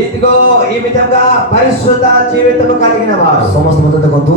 ఇదిగో ఈ విధంగా పరిశుద్ధ జీవితము కలిగిన వారు समस्त मत देखंतु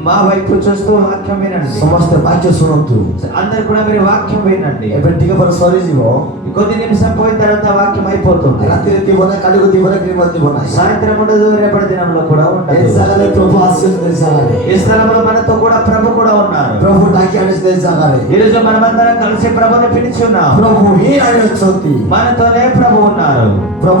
మా వైపు చూస్తూ వాక్యం వినండి. समस्त वाक्य सुनंतु అందరూ కూడా మీరు వాక్యం వినండి. एबे टिके पर सरी जीवो కొద్ది నిమిషం పోయిన తర్వాత వాక్యం అయిపోతుంది. रात्रि दिवना काडीको दिवना क्रीम दिवना సాయంత్రం ఉండదు, రేపటి దినంలో కూడా ए ఉండదు. जगाले प्रभु आशीष दे जगाले ఈ స్థలంలో మనతో కూడా ప్రభు కూడా ఉన్నారు. प्रभु डाकी आने दे जगाले ఈ రోజు మనమందరం కలిసి ప్రభుని పిలిచున్నాం. प्रभु ही आने चोती మనతోనే ప్రభు ఉన్నారు. प्रभु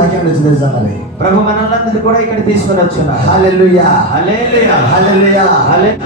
डाकी आने दे जगाले ప్రభు మనల్ని కూడా ఇక్కడ తీసుకొని వచ్చున్నారు. हालेलुया హల్లెలూయా, हालेलुया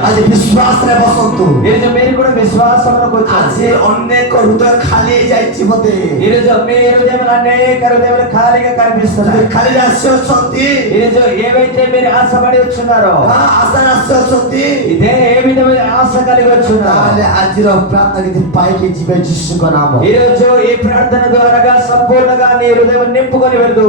ଆଜି ବିଶ୍ୱାସରେ ବସନ୍ତୁ। ఈరోజు మీరు కూడా విశ్వాసంలోకి వచ్చారు. ଆଜି ଅନେକ ହୃଦୟ ଖାଲି ହେଇଯାଇଛି ବୋଧେ। ఈరోజు మీ హృదయంలో అనేక హృదయాలు ఖాళీగా కనిపిస్తున్నాయి. ଖାଲି ଆସି ଅଛନ୍ତି, ఈరోజు ఏవైతే మీరు ఆశపడి వచ్చున్నారో, ଆଶାରେ ଆସି ଅଛନ୍ତି, ఇదే ఏ విధమైన ఆశ కలిగి వచ్చున్నారో, ତାହେଲେ ଆଜିର ପ୍ରାର୍ଥନା କିଛି ପାଇକି ଯିବେ ଯୀଶୁଙ୍କ ନାମ। ఈ రోజు ఈ ప్రార్థన ద్వారా సంపూర్ణంగా నీ హృదయం నింపుకొని వెళ్తూ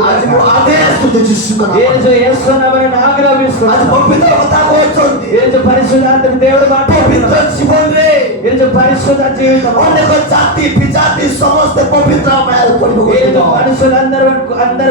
ଆଜି ମୁଁ ଆଦେଶ ଦଉଛି ଯୀଶୁଙ୍କ ఈ ନାମ। రోజు యేసు నామమున ଆଜି ఆజ్ఞాపిస్తున్నాను. ପବିତ୍ର କଥା କହୁଛନ୍ତି। ఈ రోజు పరిశుద్ధాత్మ దేవుడు ପବିତ୍ର మాట్లాడుతున్నాడు. ଜୀବନରେ ఈ రోజు పరిశుద్ధ జీవితం, ଅନେକ ଜାତି ବିଜାତି ସମସ୍ତେ ପବିତ୍ର ହେବାକୁ ପଡିବ। ఈ రోజు మనుషులందరూ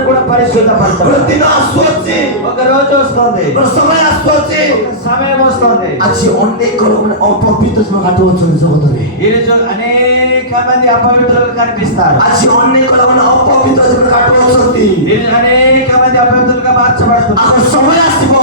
కూడా పరిశుద్ధ ଗୋଟେ పడతారు. ଦିନ ଆସୁଅଛି, ఒక రోజు వస్తుంది, ଗୋଟେ ସମୟ ଆସୁଅଛି। ఒక సమయం వస్తుంది. ଆଜି ଅନେକ ଲୋକମାନେ ଅପବିତ୍ର ଜୀବନ କାଟୁଅଛନ୍ତି ଜଗତରେ। ఈ రోజు అనేక మంది అపవిత్రులుగా కనిపిస్తారు. ଆଜି ଅନେକ ଲୋକମାନେ ଅପବିତ୍ର ଜୀବନ କାଟୁଅଛନ୍ତି। ఈ రోజు అనేక మంది అపవిత్రులుగా మార్చబడుతున్నారు. ଆଗ ସମୟ ଆସିବ,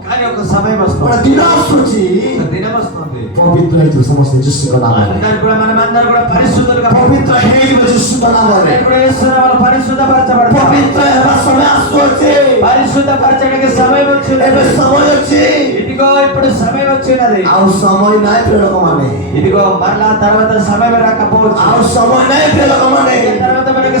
కానీ ఒక సమయం వస్తుంది, ଗୋଟେ ଦିନ ଆସୁଛି, ఒక దినం వస్తుంది. ପବିତ୍ର ହେଇଯିବ ସମସ୍ତେ ଯୀଶୁଙ୍କ ନାମରେ। అందరూ కూడా మనమందరం కూడా పరిశుద్ధులుగా ପବିତ୍ର ହେଇଯିବ ଯୀଶୁଙ୍କ ନାମରେ। అందరూ కూడా యేసు నామములో పరిశుద్ధపరచబడతారు. ପବିତ୍ର ହେବା ସମୟ ଆସୁଅଛି, పరిశుద్ధపరచడానికి సమయం ଏବେ వచ్చింది. ସମୟ ଅଛି। ఇదిగో ఇప్పుడు సమయం వచ్చినది. ଆଉ ସମୟ ନାହିଁ ପ୍ରିୟ ଲୋକମାନେ, ఇదిగో మరలా తర్వాత సమయం రాకపోవచ్చు. ଆଉ ସମୟ ନାହିଁ ପ୍ରିୟ ଲୋକମାନେ। తర్వాత మనకి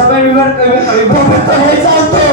సమయం ପବିତ୍ର ହେଇଯାଆନ୍ତୁ।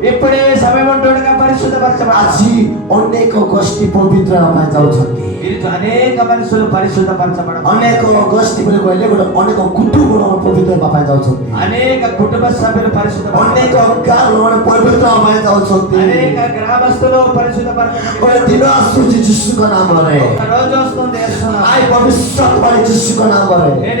ఇప్పుడే సమయం ఉంటుండగా పరిశుద్ధపరచబడాలి. ଆଜି ଅନେକ ଗୋଷ୍ଠୀ ପବିତ୍ର ହେବା ପାଇଁ ଯାଉଛନ୍ତି। ఈరోజు అనేక మనుషులు పరిశుద్ధపరచబడాలి. ଅନେକ ଗୋଷ୍ଠୀ ବୋଲି କହିଲେ ଗୋଟେ ଅନେକ କୁଟୁంబ ପବିତ୍ର ହେବା ପାଇଁ ଯାଉଛନ୍ତି। అనేక కుటుంబ సభ్యులు పరిశుద్ధపరచబడాలి. ଅନେକ ଗାଁ ଲୋକମାନେ ପବିତ୍ର ହେବା ପାଇଁ ଯାଉଛନ୍ତି। అనేక గ్రామస్తులు పరిశుద్ధపరచబడాలి. ଗୋଟେ ଦିନ ଆସୁଛି ଯୀଶୁଙ୍କ ନାମରେ। ఒక రోజు వస్తుంది యేసు నామములో. ଆଇ ଭବିଷ୍ୟତବାଣୀ ଯୀଶୁଙ୍କ ନାମରେ। నేను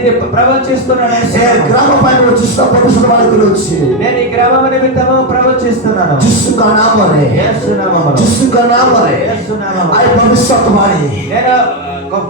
ఇది ప్రవచిస్తున్నాను యేసు ଏ నామములో. ଗ୍ରାମ ପାଇଁ ଗୋଟେ ଯୀଶୁ ଭବିଷ୍ୟତବାଣୀ କରୁଛି నేను ఈ గ్రామం నిమిత్తము ప్రవచిస్తున్నాను ଯୀଶୁଙ୍କ ନାମରେ। యేసు నామములో. ଯୀଶୁଙ୍କ ନାମରେ యేసు నామములో. ଆଇ ଭବିଷ୍ୟତବାଣୀ, నేను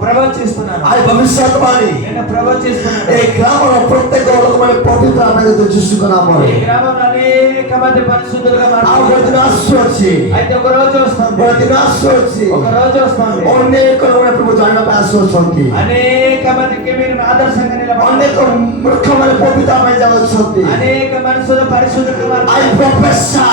ప్రవచిస్తున్నాను. ଆଇ ଭବିଷ୍ୟତବାଣୀ। నేను ప్రవచిస్తున్నాను. ଏ ଗ୍ରାମର ପ୍ରତ୍ୟେକ ଲୋକମାନେ ପବିତ୍ର ହେବା ପାଇଁ ଯୀଶୁଙ୍କ ନାମରେ। ఈ గ్రామంలో అనేక మంది పరిశుద్ధులుగా ଆଉ ଗୋଟେ మారుతున్నారు. ଦିନ ଆସୁଅଛି, అయితే ఒక రోజు వస్తుంది, ଗୋଟେ ଦିନ ଆସୁଅଛି, ఒక రోజు వస్తుంది. ଅନେକ ଲୋକମାନେ ପ୍ରଭୁ ଜାଣିବା ପାଇଁ ଆସୁଅଛନ୍ତି। అనేక మందికి మీరు ఆదర్శంగా నిలబడాలి. ଅନେକ ମୂର୍ଖମାନେ ପବିତ୍ର ହେବା ପାଇଁ ଯାଉଛନ୍ତି। అనేక మనుషులు పరిశుద్ధులుగా I మారుతున్నారు. prophesy,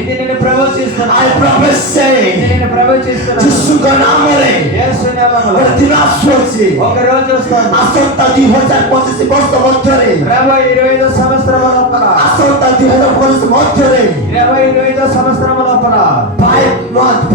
ఇది నేను ప్రవచిస్తున్నాను. I prophesy ఇది నేను ప్రవచిస్తున్నాను. ଯୀଶୁଙ୍କ ନାମରେ యేసు నామములో. ଗୋଟେ ଦିନ ଆସୁଅଛି, ఒక రోజు వస్తుంది. ଆସନ୍ତା 2025 ବର୍ଷ ମଧ୍ୟରେ, రాబోయే 25 సంవత్సరముల లోపల, ଆସନ୍ତା 2025 ମଧ୍ୟରେ, 25 సంవత్సరముల లోపల,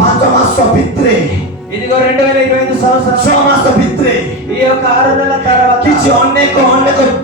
5 ମାସ ଭିତରେ, ఇదిగో 2025 సంవత్సరం 6 ମାସ ଭିତରେ ఈ యొక్క 6 నెలల తర్వాత କିଛି ଅନେକ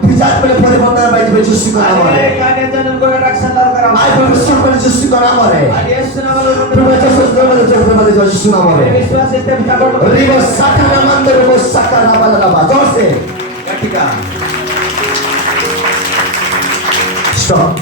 ବିଜାତି ମାନେ ପରିବର୍ତ୍ତନ ପାଇଯିବେ ଯୀଶୁଙ୍କ ନାମରେ। అనేక అన్యజనులు కూడా రక్షణలోకి ଆଇ రావాలి. ଭବିଷ୍ୟତବାଣୀ ଯୀଶୁଙ୍କ ନାମରେ। అది యేసు నామములో ପ୍ରଭୁ ఉంటుంది. ଯୀଶୁ ନାମରେ। విశ్వాసిస్తే చప్పట్లు ରିବ ସାକାରା ମନ୍ଦର ରିବ ସାକାରା ବାଲାବା ଜୋରସେ గట్టిగా. స్టాప్।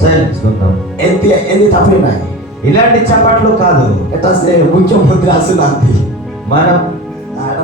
సైలెన్స్ ఉందాం. ଏମିତି ତାପରେ ନାହିଁ। ఇలాంటి చప్పట్లు కాదు. ଏଟା ସେ ମୁଖ୍ୟମନ୍ତ୍ରୀ ଆସିନାହାନ୍ତି, మనం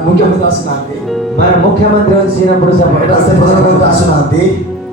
ମୁଖ୍ୟମନ୍ତ୍ରୀ ଆସିନାହାନ୍ତି, మన ముఖ్యమంత్రి వచ్చినప్పుడు ଏଟା చప్పట్లు, ସେ ପ୍ରଧାନମନ୍ତ୍ରୀ ଆସୁନାହାନ୍ତି,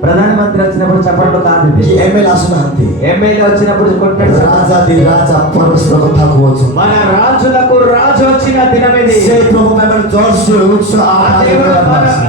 ప్రధానమంత్రి వచ్చినప్పుడు చప్పట్లు కాదు. କି ଏମଏଲଏ ଆସୁନାହାନ୍ତି। ఎమ్మెల్యే వచ్చినప్పుడు కొట్టాడు. ରାଜାଦି ରାଜା ପରମେଶ୍ୱର କଥା କହୁଛୁ। మన రాజులకు రాజు వచ్చిన దినం ఇది. ସେ ପ୍ରଭୁ ପାଇଁ ମାନେ ଜୋରସେ ଉଚ୍ଚ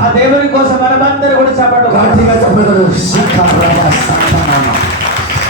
ఆ దేవుని కోసం మనమందరూ కూడా చప్పట్లు కొట్టాలి. କାଠିକା ଚପଲ ଶିକ୍ଷା ପ୍ରଭା ସାତନାମ।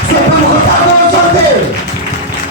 ସେ ପ୍ରଭୁ କଥା କହୁଛନ୍ତି,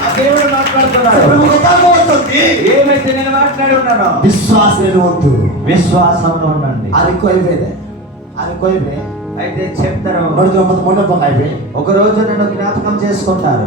ఆ దేవుడు ସେ మాట్లాడుతున్నాడు. ପ୍ରଭୁ କଥା କହୁଛନ୍ତି। ఏమైతే నేను మాట్లాడి ఉన్నానో ବିଶ୍ୱାସରେ ରୁହନ୍ତୁ। విశ్వాసంలో ఉండండి. ଆରେ କହିବେ అయితే చెప్తారు. ମତେ ମନେ ପକାଇବେ। ఒక రోజు నన్ను జ్ఞాపకం చేసుకుంటారు.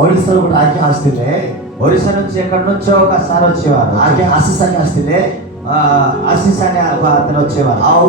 ଓଡ଼ିଶାରୁ ଗୋଟେ ଆଜ୍ଞା ଆସିଥିଲେ, ఒరిస్సా నుంచి ఎక్కడి నుంచో ఒకసారి వచ్చేవారు. ଆଜ୍ଞା ଆଶିଷ ଆଜ୍ଞା ଆସିଥିଲେ, ఆశీస్ అనే ఒక అతను వచ్చేవారు. ଆଉ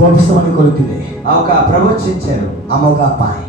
ଭବିଷ୍ୟବାଣୀ କରିଥିଲେ ఒక ప్రవచించారు. ଆମ ଗାଁ ପାଇଁ।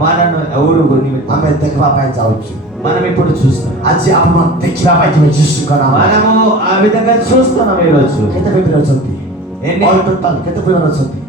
మనను ఎవరు నిమిత్తం ଆମେ ଦେଖିବା ପାଇଁ ଯାଉଛୁ। మనం ఇప్పుడు చూస్తున్నాం. ଆଜି ଆପଣ ଦେଖିବା ପାଇଁ ଯିବେ ଯୀଶୁଙ୍କ ନାମରେ। మనము ఆ విధంగా చూస్తున్నాం ఈ రోజు. କେତେ ପିଲା ଅଛନ୍ତି? ఎన్ని? ଅଲ୍ ଟୋଟାଲ କେତେ ପିଲା ଅଛନ୍ତି?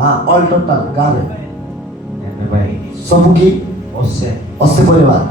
ହଁ ଅଲ୍ ଟୋଟାଲ ଗାଁରେ 80 ସବୁ କି వస్తే 80 ପରିବାର,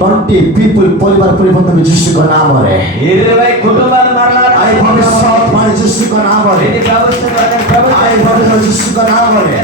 20 people ପରିବାର ପରିବର୍ତ୍ତନ ଯୀଶୁଙ୍କ ନାମରେ। 20 కుటుంబాలు మరలా ଆଇ ଭବିଷ୍ୟତବାଣୀ ଯୀଶୁଙ୍କ ନାମରେ। ఇది ప్రభుత్వం ଆଇ ଭବିଷ୍ୟତ ଯୀଶୁଙ୍କ నామରେ।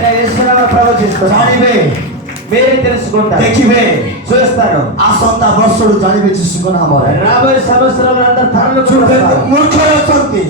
ప్రవచిస్తారు. ଜାଣିବେ, మీరే తెలుసుకుంటారు, ଦେଖିବେ, చూస్తారు. ଆସନ୍ତା ବର୍ଷରୁ ଜାଣିବେ ଯୀଶୁଙ୍କ ନାମରେ। రాబోయే సంవత్సరంలో అందరూ తరలు చూడండి చూస్తారు. మూర్ఖులు ଅଛନ୍ତି,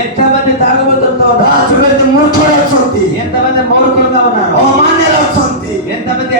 ఎంతమంది తాగుబోతులతో ఉన్నారు, చూడండి మూర్ఖులు ଅଛନ୍ତି, ఎంతమంది మూర్ఖులుగా ఉన్నారు, ଅମାନ୍ୟରେ ଅଛନ୍ତି, ఎంత ఎంతమంది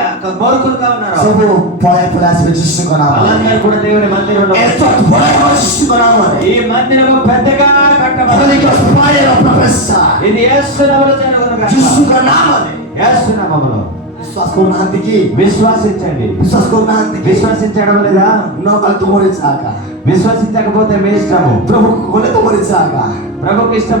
మూర్ఖులుగా ఉన్నారు ସବୁ ପଳାଇ ପଳାଇ ଆସିବେ ଯୀଶୁଙ୍କ ନାମରେ వాళ్ళందరూ కూడా దేవుని మందిరంలో ଏସବୁ ପଳାଇ ଆସିବେ ଯୀଶୁଙ୍କ నామରେ ఈ మందిరము పెద్దగా Holy కట్టబడింది Ghost fire prophesy ఇది యేసు నామములో జరుగును గాక ଯୀଶୁଙ୍କ ନାମରେ యేసు నామములో ବିଶ୍ୱାସ କରୁନାହାନ୍ତି କି విశ్వసించండి ବିଶ୍ୱାସ କରୁନାହାନ୍ତି କି విశ్వసించడం లేదా ନ କଲେ ତୁମର ଜାଗା విశ్వసించకపోతే మీ ఇష్టము ପ୍ରଭୁକୁ ଗଲେ ତୁମର ଜାଗା ప్రభుకి ఇష్టం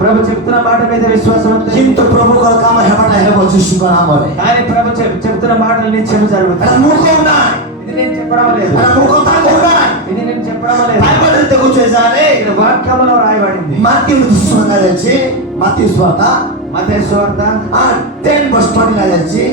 ప్రభు చెప్తున్న మాట మీద విశ్వాసం ఉంటే କିନ୍ତୁ ପ୍ରଭୁଙ୍କର କାମ ହେବାଟା ହେବ ଯୀଶୁଙ୍କ ନାମରେ కానీ ప్రభు చెప్తున్న మాటలు నిత్యం ଏଟା జరుగుతాయి ମୁଁ କହୁନାହିଁ ఇది నేను చెప్పడం లేదు ଏଟା ମୁଁ କଥା କହୁନାହିଁ ఇది నేను చెప్పడం లేదు ବାଇବଲରେ ଦେଖୁଛୁ ଏଯାରେ ఇది వాక్యములో రాయబడింది ମାତ୍ୟୁ ଶୁଣାଯାଇଛି ମାତ୍ୟୁ ସୁବାର୍ତ୍ତା మత్తయి సువార్త 10 verse 20 ଲାଯାଇଛି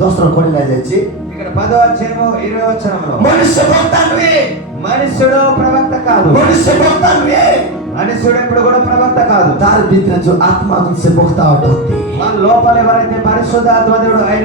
10 ର 20 ଲାଯାଇଛି ఇక్కడ 10వ అధ్యాయము 20వ వచనంలో ମନୁଷ୍ୟ ଭକ୍ତା ନୁହେଁ మనుష్యుడు ప్రవక్త కాదు ମନୁଷ୍ୟ ଭକ୍ତା ନୁହେଁ మనుష్యుడు ఎప్పుడు కూడా ప్రవక్త కాదు ତାର ଭିତରେ ଯୋଉ ଆତ୍ମା ଅଛି ସେ ଭକ୍ତା ଅଟନ୍ତି మన లోపల ఎవరైతే పరిశుద్ధ ఆత్మదేవుడు ఆయన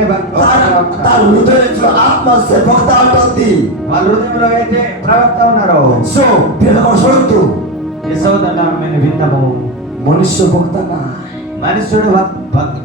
ତାର ହୃଦୟରେ ଯୋଉ ଆତ୍ମା ସେ ଭକ୍ତା ଅଟନ୍ତି వాళ్ళ హృదయంలో అయితే ప్రవక్త ఉన్నారు సో ପ୍ରିୟ ଲୋକ ଶୁଣନ୍ତୁ ఈ సోదరులను విందాము ମନୁଷ୍ୟ ଭକ୍ତା ନା మనుష్యుడు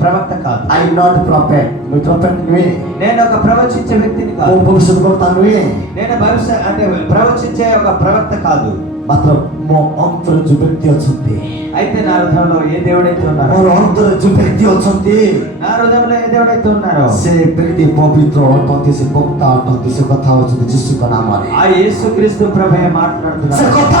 ప్రవక్త కాదు I am not prophet ମୁଁ prophet ନୁହେଁ నేను ఒక ప్రవచించే వ్యక్తిని ମୁଁ కాదు ଭବିଷ୍ୟତ ଭକ୍ତା ନୁହେଁ నేను భవిష్యత్ అంటే ప్రవచించే ఒక ప్రవక్త కాదు ମାତ୍ର ମୋ ଅନ୍ତରରେ ଯୋଉ ବ୍ୟକ୍ତି ଅଛନ୍ତି అయితే నా హృదయంలో ఏ దేవుడైతే ఉన్నారో ମୋର ଅନ୍ତରରେ ଯୋଉ ବ୍ୟକ୍ତି ଅଛନ୍ତି నా హృదయంలో ఏ దేవుడైతే ఉన్నారో ସେ ବ୍ୟକ୍ତି ପବିତ୍ର ଅଟନ୍ତି ସେ ଭକ୍ତା ଅଟନ୍ତି ସେ କଥା ହଉଛନ୍ତି ଯୀଶୁଙ୍କ ନାମରେ ఆ యేసుక్రీస్తు ప్రభువే ସେ మాట్లాడుతున్నారు କଥା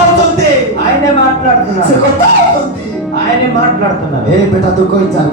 ହଉଛନ୍ତି ఆయనే ସେ మాట్లాడుతున్నారు କଥା ହଉଛନ୍ତି ఆయనే మాట్లాడుతున్నారు ଏ ବେଟା ତୁ କହିଚାଲ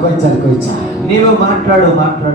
నీవు మాట్లాడు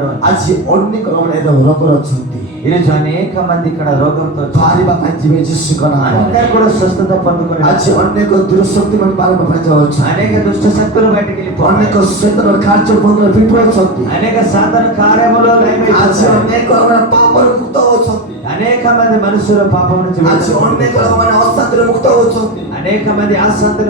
అని. ଆଜି ଅନେକ ରୋଗରେ ଅଛନ୍ତି ఈరోజు అనేక మంది ఇక్కడ రోగంతో ବାହାରିବା ପାଇଁ ଯିବେ ଯୀଶୁଙ୍କ ନାମରେ అందరూ కూడా స్వస్థత పొందుకొని ଆଜି ଅନେକ ଦୁଃଶକ୍ତି ମାନେ ବାହାରିବା ପାଇଁ ଯାଉଛନ୍ତି అనేక దుష్ట శక్తులు బయటికి వెళ్ళిపోయి ଅନେକ ଶ୍ୱେତର କାର୍ଯ୍ୟ ବନ୍ଧରେ ବିଫଳ ଅଛନ୍ତି అనేక సాధన కార్యములు ଆଜି లయమైపోతాయి. ଅନେକ ପାପରୁ ମୁକ୍ତ ହଉଛନ୍ତି అనేక మంది మనుషుల పాపం నుంచి ଆଜି విడుదల ଅନେକ ଲୋକମାନେ ଅଶାନ୍ତିରେ ମୁକ୍ତ ହଉଛନ୍ତି అనేక మంది అశాంతి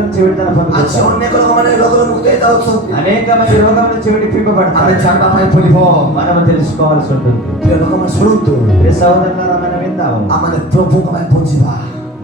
నుంచి విడుదల ଆଜି పొందుతారు ଅନେକ ଲୋକମାନେ ରୋଗରେ ମୁକ୍ତ ହେଇଯାଉଛନ୍ତି అనేక మంది రోగం నుంచి ଆମେ విడిపింపబడతారు ଜାଣିବା ପାଇଁ ପଡିବ మనం తెలుసుకోవాల్సి ఉంటుంది ପ୍ରିୟ ଲୋକମାନେ ଶୁଣନ୍ତୁ ప్రియ సహోదరులారా మనం విందాము ଆମେ ପ୍ରଭୁଙ୍କ ପାଇଁ ବଞ୍ଚିବା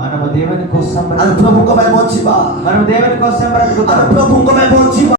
మనము దేవుని కోసం ଆମେ ପ୍ରଭୁଙ୍କ ପାଇଁ ବଞ୍ଚିବା మనం దేవుని కోసం ଆମେ బ్రతుకుతాం ପ୍ରଭୁଙ୍କ ପାଇଁ ବଞ୍ଚିବା